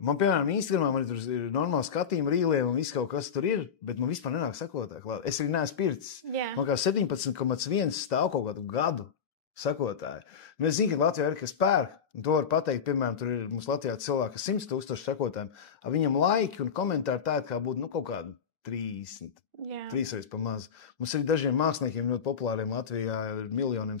man, piemēram, Instagramā man tur ir normāli skatījumi, rīliem un viss kaut kas tur ir, bet man vispār nenāk sekotāji klāt. Es arī neesmu pircis. Yeah. Man kā 17,1 stāv kaut kādu gadu sekotāji. Mēs zinām, ka Latvijā ir kas pērk, un to var pateikt, piemēram, tur ir mums Latvijā cilvēki 100,000 sekotājiem, viņam laiki un komentāri tādi, kā būtu, kaut kādi 30. Jā. 3 reizes pa maz. Mums arī dažiem māksliniekiem ļoti populāriem Latvijā ir miljoniem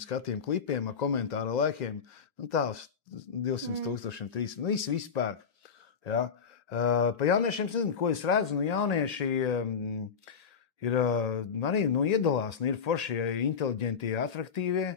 skatījumu klipiem ar komentāru laikiem. Tā 200,000, 300. Visi pērk. Ja? Pa jauniešiem, ko es redzu, jaunieši ir arī iedalās, ir foršie, inteliģentie, atraktīvie,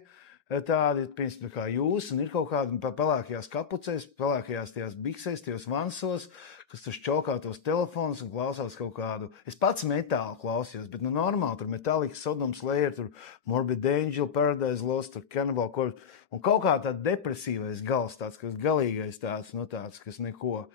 tādi, piemēram, kā jūs, un ir kaut kādi pelēkajās kapucēs, pelēkajās tajās biksēs, tajos vansos, kas tur šķaukā tos telefonus un klausās kaut kādu. Es pats metālu klausījos, bet normāli tur Metallica, Sodom Slayer, tur Morbid Angel, Paradise Lost, tur Cannibal Corpse, un kaut kā tāds depresīvais gals, tāds, kas galīgais tāds, tāds, kas neko.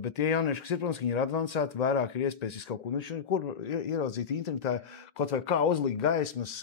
Bet tie jaunieši, kas ir, protams, viņi ir advancēti, vairāk ir iespējas kaut kur ieraudzīt internetā, kaut vai kā uzlikt gaismas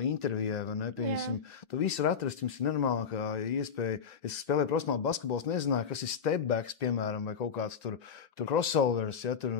intervijai, vai ne, piemēram, tu visu var atrast, jums ir nenormālākā iespēja. Es spēlēju profesionāli basketbols, nezināju, kas ir stepbacks, piemēram, vai kaut kāds tur crossovers, ja, tur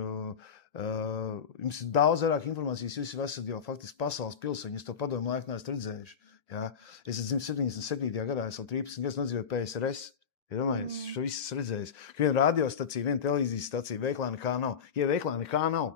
jums ir daudz vairāk informācijas, jūs esat jau faktiski pasaules pilsoņi, jūs to padomu laiku neesat redzējuši, ja. Es esmu 77. gadā, es vēl 13 gadus nodzīvoju PSRS. Ja domāju, šo visu esmu redzējis. Viena radiostacija, viena televīzijas stacija, veiklā nekā nav. Ja veiklā nekā nav,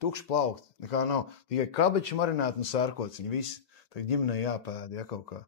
tukšs plaukt, nekā nav. Tikai kabeči marinēti un sārkots, viņi visi. Tagad ģimenei jāpēd, ja kaut kā.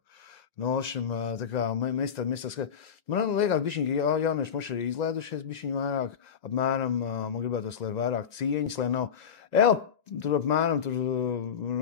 No šim, tā kā, mēs tā skatām. Man liekas, bišķiņi, ka jaunieši moši arī izlēdušies, bišķiņi vairāk, apmēram, man gribētos, lai ir vairāk cieņas, lai nav. Tur apmēram, tur,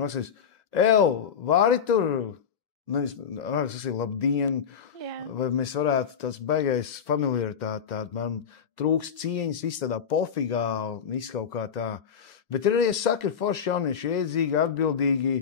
raksīs, vari tur, tas ir labdien, vai mēs varētu tāds baigais familiaritāte, man trūks cieņas, viss tādā pofigā, viss kaut kā tā. Bet ir arī, es saku, ir forši jaunieši iedzīgi, atbildīgi,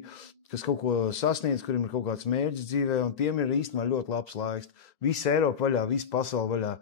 kas kaut ko sasniedz, kuriem ir kaut kāds mērķis dzīvē, un tiem ir īstenībā ļoti labs laiks. Visa Eiropa vaļā, visa pasaule vaļā,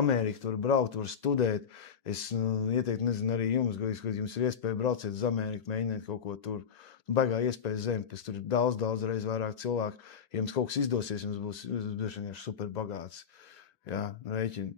Amerika tur braukt, tur studēt. Es ieteiktu, nezinu, arī jums, kad jums ir iespēja brauciet uz Ameriku, mēģiniet kaut ko tur. Baigā iespēja zem, pēc tur ir daudz reiz vairāk cilvēku. Ja jums kaut kas izdosies, jums būs vienkārši super bagāts. Jā, rēķini.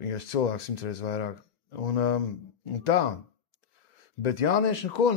Vienkārši cilvēks 100 reizes vairāk. Un tā. Bet jaunieši neko,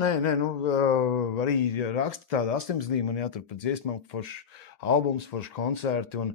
arī raksta tāda 18. Man jātur pa dziesmām, forši albums, forši koncerti.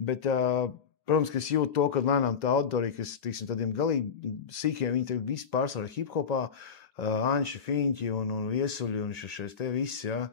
Bet, protams, ka es jūtu to, ka lēnām tā auditorija, kas, tiksim, tādiem galīgi sīkiem, viņi tagad visi pārsvarā hip-hopā, Anši, Fiņķi un Viesuļi un šies te visi, ja,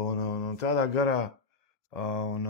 un tādā garā, un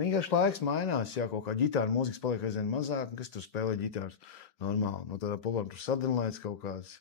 vienkārši laiks mainās, ja, kaut kā ģitāra mūzikas paliek aizvien mazāk, kas tur spēlē ģitāras normāli, no tādā populāra tur Saddenlights kaut kāds,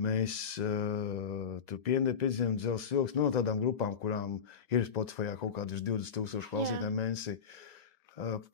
mēs tur piedzīvojam Dzels Vilks, no tādām grupām, kurām ir Spotifyā kaut kādi 20,000 klausītāji mēnesī,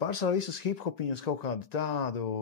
pārsvarā visus hip-hopiņus kaut kādu tādu,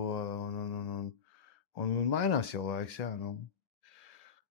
un mainās jau laiks, jā,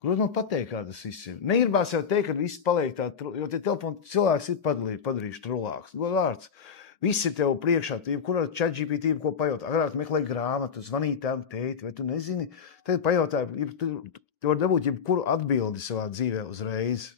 Grūti man pateikt, kā tas viss ir. Negribās jau teikt, ka viss paliek tā, jo tie telefoni cilvēks ir padarījuši trulāks. Godvārds. Viss ir tev priekšā, kurā ChatGPT ko pajautā. Agrāk meklēja grāmatu, zvanīja tām tēti, vai tu nezini? Tagad pajautā, tu vari dabūt jebkuru atbildi savā dzīvē uzreiz.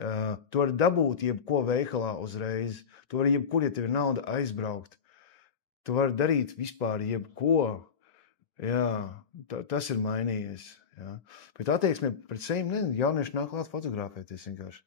Tu vari dabūt jebko veikalā uzreiz. Tu vari jebkur, ja tev ir nauda, aizbraukt. Tu vari darīt vispār jebko. Jā, tas ir mainījies. Jā. Bet attieksmē pret sevi, jaunieši nāk klāt fotografēties vienkārši.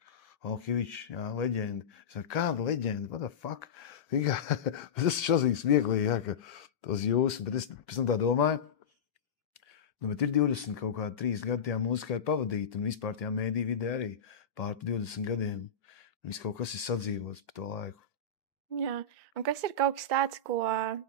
Kivičs, jā, leģenda. Es saku, kāda leģenda? What the fuck? Tas ir šausmīgs viegli, jā, ka tos jūsu, bet es pēc tam tā domāju, bet ir 20 kaut kā 3 gadi tajā mūzikai pavadīt, un vispār tajā mēdī vidē arī pār 20 gadiem. Viss kaut kas ir sadzīvots pa to laiku. Jā, un kas ir kaut kas tāds, ko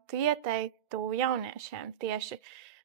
tu ieteiktu jauniešiem tieši?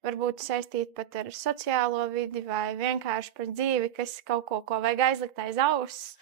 Varbūt saistīt pat ar sociālo vidi vai vienkārši par dzīvi, kas kaut ko vajag aizlikt aiz auss,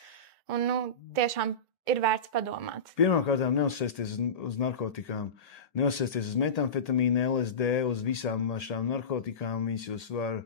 un, tiešām ir vērts padomāt. Pirmkārt, neuzsēsties uz narkotikām, neuzsēsties uz metamfetamīnu, LSD, uz visām šām narkotikām, viņas jūs var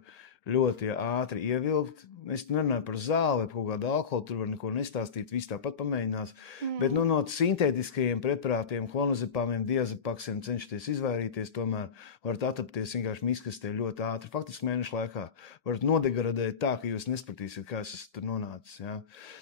ļoti ātri ievilkt. Es nerunāju par zāli vai kaut kādu alkoholu, tur var neko nestāstīt, viss tāpat pamēģinās. Bet no sintētiskajiem preparātiem, klonazepāmiem, diazepaksiem cenšaties izvairīties, tomēr varat atapties vienkārši miskastē ļoti ātri. Faktiski mēnešu laikā varat nodegradēt tā, ka jūs nespratīsiet, kā es esmu tur nonācis. Ja?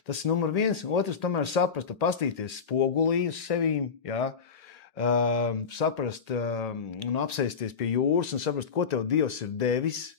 Tas ir numur 1. Otrs, tomēr saprast, pastīties spogulī uz sevīm, ja? Saprast un apsēsties pie jūras un saprast, ko tev Dievs ir devis.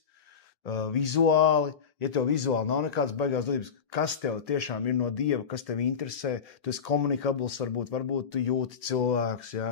Vizuāli, ja tev vizuāli nav nekādas baigās darbības, kas tev tiešām ir no Dieva, kas tev interesē, tu esi komunikabls, varbūt tu jūti cilvēks, jā,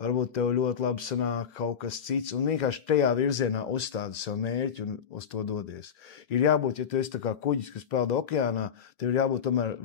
varbūt tev ļoti labi sanāk kaut kas cits, un vienkārši tajā virzienā uzstādi sev mērķi un uz to dodies. Ir jābūt, ja tu esi tā kā kuģis, kas peld okeānā, tev ir jābūt tomēr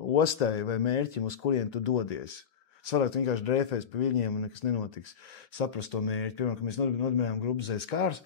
ostai vai mērķim, uz kurien tu dodies. Svarāk tu vienkārši drēfēs pa viļņiem un nekas nenotiks. Saprast to mērķi. Piemēram, ka mēs nodibinājām grupu Zēskārs,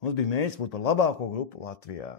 Mums bija mērķis būt par labāko grupu Latvijā.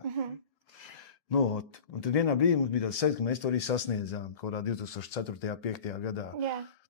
Nu, un tad vienā brīdī mums bija tāds sajūta, ka mēs to arī sasniedzām, kaut kādā 2004. 2005. gadā.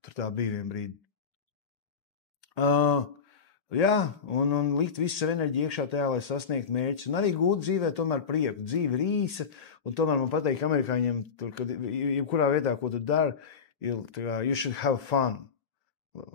Tur tā bija vien brīdi. Jā, un likt visu savu enerģiju iekšā tajā, lai sasniegtu mērķus. Un arī gūt dzīvē tomēr prieku. Dzīve ir īsa, un tomēr man patīk amerikāņiem, kad jebkurā vietā, ko tu dari, you should have fun.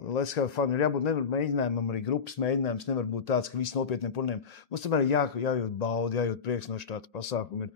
Let's have fun. Ir jābūt mēģinājumam, arī grupas mēģinājums nevar būt tāds, ka viss nopietniem purniem. Mums tomēr ir jājūt baudi, jājūt prieks no šāda pasākuma.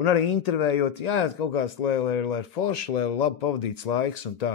Un arī intervējot, jāiet kaut kāds, lai ir forši, lai ir labi pavadīts laiks un tā.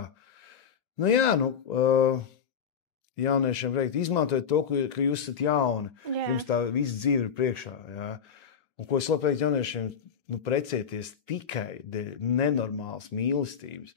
Nu jā, jauniešiem vajag izmantot to, ka jūs esat jauni. Jums tā visa dzīve ir priekšā. Jā. Un ko es labprāt jauniešiem, precēties tikai dēļ nenormālas mīlestības.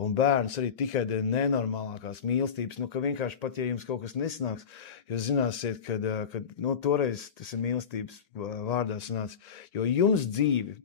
Un bērns arī tikai dēļ nenormālākās mīlestības, ka vienkārši pat, ja jums kaut kas nesanāks, jūs zināsiet, ka toreiz tas ir mīlestības vārdā sanāca, jo jums dzīvi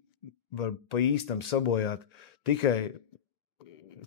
var pa īstam sabojāt tikai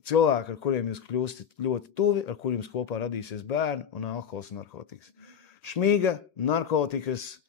cilvēki, ar kuriem jūs kļūstat ļoti tuvi, ar kuriem jums kopā radīsies bērni un alkohols un narkotikas. Šmīga, narkotikas,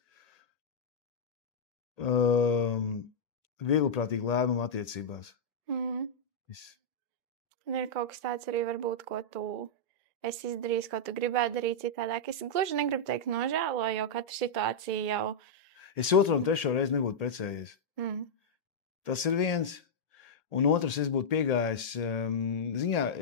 viegliprātīgi lēmumu attiecībās. Viss. Un ir kaut kas tāds arī varbūt, ko tu esi izdarījis, ko tu gribētu darīt citādāk. Es gluži negribu teikt nožēloju, jo katra situācija jau... Es 2. un 3. reizi nebūtu precējies. Tas ir viens. Un otrs, es būtu piegājis,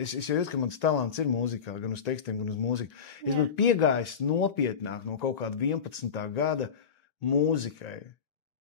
es jau jūtu, ka mans talants ir mūzikā, gan uz tekstiem, gan uz mūziku. Es būtu piegājis nopietnāk no kaut kāda 11. gada mūzikai.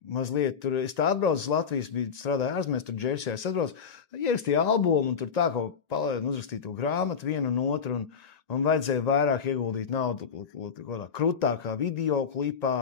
Mazliet tur, es tā atbraucu uz Latvijas, strādāju ārzemēs, tur Džersijā, es atbraucu, ierakstīju albumu un tur tā kaut palēdu un uzrakstīju to grāmatu vienu un otru un man vajadzēja vairāk ieguldīt naudu kādā krutākā videoklipā,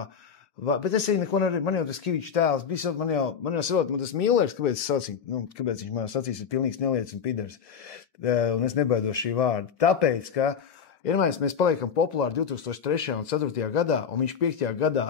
bet es arī neko nedarīju, man jau tas Kivičs tēls bija, man jau saprot, man tas Millers, kāpēc es sacīju, kāpēc viņš man sacīs ir pilnīgs nelietis un piders, un es nebaidos šī vārda, tāpēc, ka iedomājies, mēs paliekam populāri 2003. un 2004. gadā, un viņš 5. gadā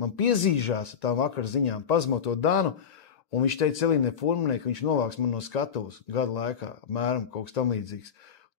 man piezīžās ar tām vakar ziņām, pazmo to Danu, un viņš teica Elīnai Furmanai, ka viņš novāks man no skatuves gadu laikā, apmēram kaut kas tam līdzīgs.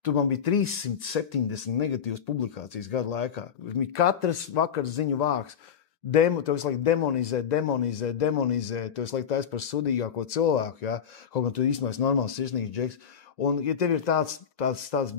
Tur man bija 370 negatīvas publikācijas gadu laikā. Bija katras vakar ziņu vāks. Tev visu laiku demonizē, tev visu laiku taisa par sudīgāko cilvēku, ja? Kaut gan tu īstenībā esi normāls, sirsnīgs džeks. Un, ja tev ir tāds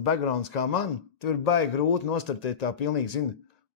backgrounds kā man, tev ir baigi grūti nostartēt tā pilnīgi,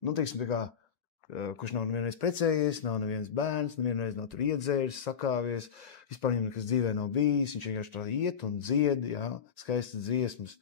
teiksim, tā kā, kurš nav nevienreiz precējies, nav neviens bērns, nevienreiz nav tur iedzēris, sakāvies, vispār viņam nekas dzīvē nav bijis, viņš vienkārši tā iet un dzied, jā, skaistas dziesmas.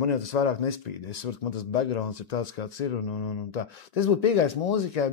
Man jau tas vairāk nespīd, es saprotu, ka man tas backgrounds ir tāds, kāds ir, un tā. Tas būtu piegājis mūzikai,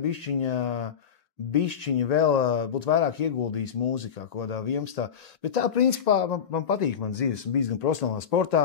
bišķiņa vēl, būtu vairāk ieguldījis mūzikā, kaut kādā 11. Bet tā, principā, man patīk man dzīves, bijis gan profesionālā sportā,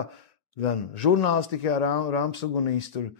gan žurnālistikā, Rāms Ugunīs, tur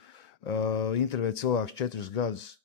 intervēt cilvēks 4 gadus.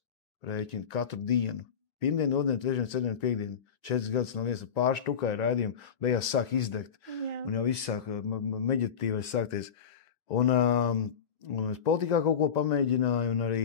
Rēķinu katru dienu. Pirmdienu, otrdien, trešdien, ceturtdien, piekdienu. 4 gadus no viens pārštukai raidījumu, beigās sāk izdegt. Un jau viss sāk meditatīvais sākties. Un es politikā kaut ko pamēģināju, un arī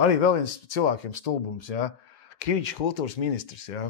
arī vēl viens cilvēkiem stulbums, jā. Kivičs kultūras ministrs, jā.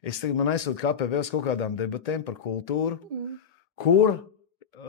Es tagad man aizsūt KPV uz kaut kādām debatēm par kultūru, kur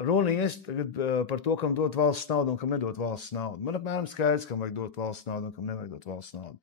runa ies tagad par to, kam dot valsts naudu un kam nedot valsts naudu. Man apmēram skaidrs, kam vajag dot valsts naudu un kam nevajag dot valsts naudu.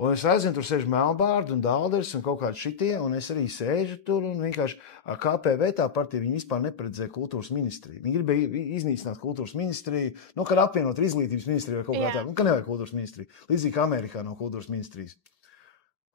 Un es aizinu, tur sēž Melbārdi un Dalders un kaut kādi šitie, un es arī sēžu tur un vienkārši ar KPV tā partija, viņi vispār neparedzēja kultūras ministriju. Viņi gribēja iznīcināt kultūras ministriju, kad apvienot izglītības ministriju vai kaut kā tā, ka nevajag kultūras ministriju. Līdzīgi kā Amerikā nav kultūras ministrijas.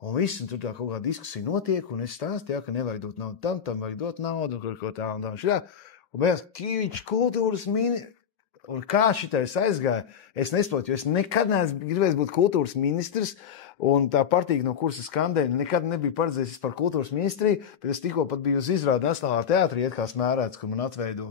Un viss, un tur tā kaut kā diskusija notiek, un es stāstu, ka nevajag dot naudu tam vajag dot naudu, un kaut tā un tā. Un beigās Kivičs kultūras ministrs. Un kā šitais aizgāja, es nesaprotu, jo es nekad neesmu gribējis būt kultūras ministrs, un tā partija, no kuras es kandēju, nekad nebija paredzējis par kultūras ministriju, bet es tikko pat biju uz izrādi Nacionālā teātrī, iet kā smērēts, kur man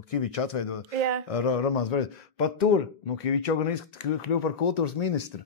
Kivičs atveido Romāns Brēdis. Pat tur, Kivičs jau gan kļuva par kultūras ministru.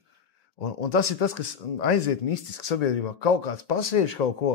Un tas ir tas, kas aiziet mistiski sabiedrībā. Kaut kāds pasviež kaut ko,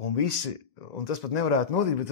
un tas pat nevarētu notikt, bet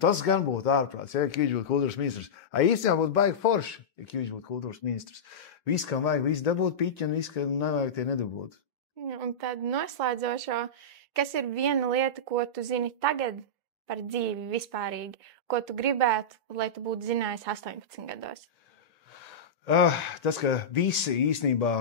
tas gan būtu ārprāts, ja Kivičs būtu kultūras ministrs. Īstenībā būtu baigi forši, ja Kivičs būtu kultūras ministrs. Viss, kam vajag, viss dabūt piķi, un viss, kam nevajag, tie nedabūt. Un tad noslēdzošo, kas ir viena lieta, ko tu zini tagad par dzīvi vispārīgi, ko tu gribētu, lai tu būtu zinājis 18 gados? Tas, ka visi īstenībā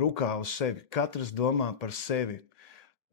rukā uz sevi, katrs domā par sevi,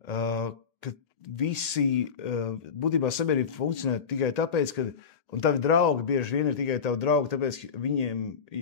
ka visi, būtībā sabiedrība funkcionē tikai tāpēc, ka, un tavi draugi bieži vien ir tikai tavi draugi, tāpēc, ka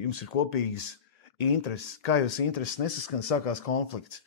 jums ir kopīgas intereses. Kā jūs intereses nesaskan, sākās konflikts.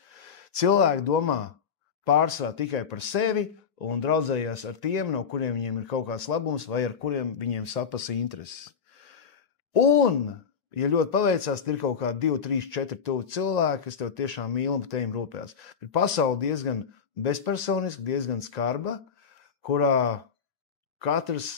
Cilvēki domā pārsvarā tikai par sevi un draudzējās ar tiem, no kuriem viņiem ir kaut kāds labums vai ar kuriem viņiem sapas intereses. Un, ja ļoti paveicās, ir kaut kādi 2, 3, 4 tuvi cilvēki, kas tev tiešām mīl un par tevim rūpējās. Ir pasaule diezgan bezpersoniska, diezgan skarba, kurā katrs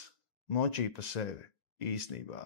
močī pa sevi īstenībā.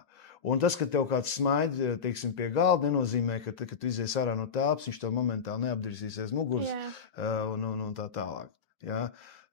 Un tas, ka tev kāds smaid, teiksim, pie galda, nenozīmē, ka tu izies ārā no tāps, viņš tev momentāli neapdirsīsies muguras un tā tālāk. Ja?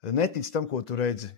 Netic tam, ko tu redzi.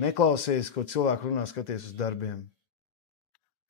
Neklausies, ko cilvēki runā, skaties uz darbiem.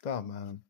Tā, mēram.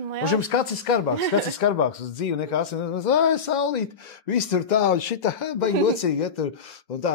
Un jums kāds ir skarbāks uz dzīvi nekā saulīt, viss tur tā, un šitā, baigi jocīgi, ja tur, un tā,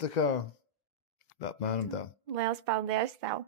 tā kā, tā, mēram tā. Liels paldies tev.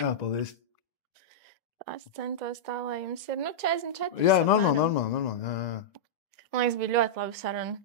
Jā, paldies. Es centos tā, lai jums ir, 44. Jā, normāli, jā. Man liekas, bija ļoti laba saruna.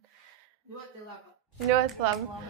Ļoti laba. Ļoti laba.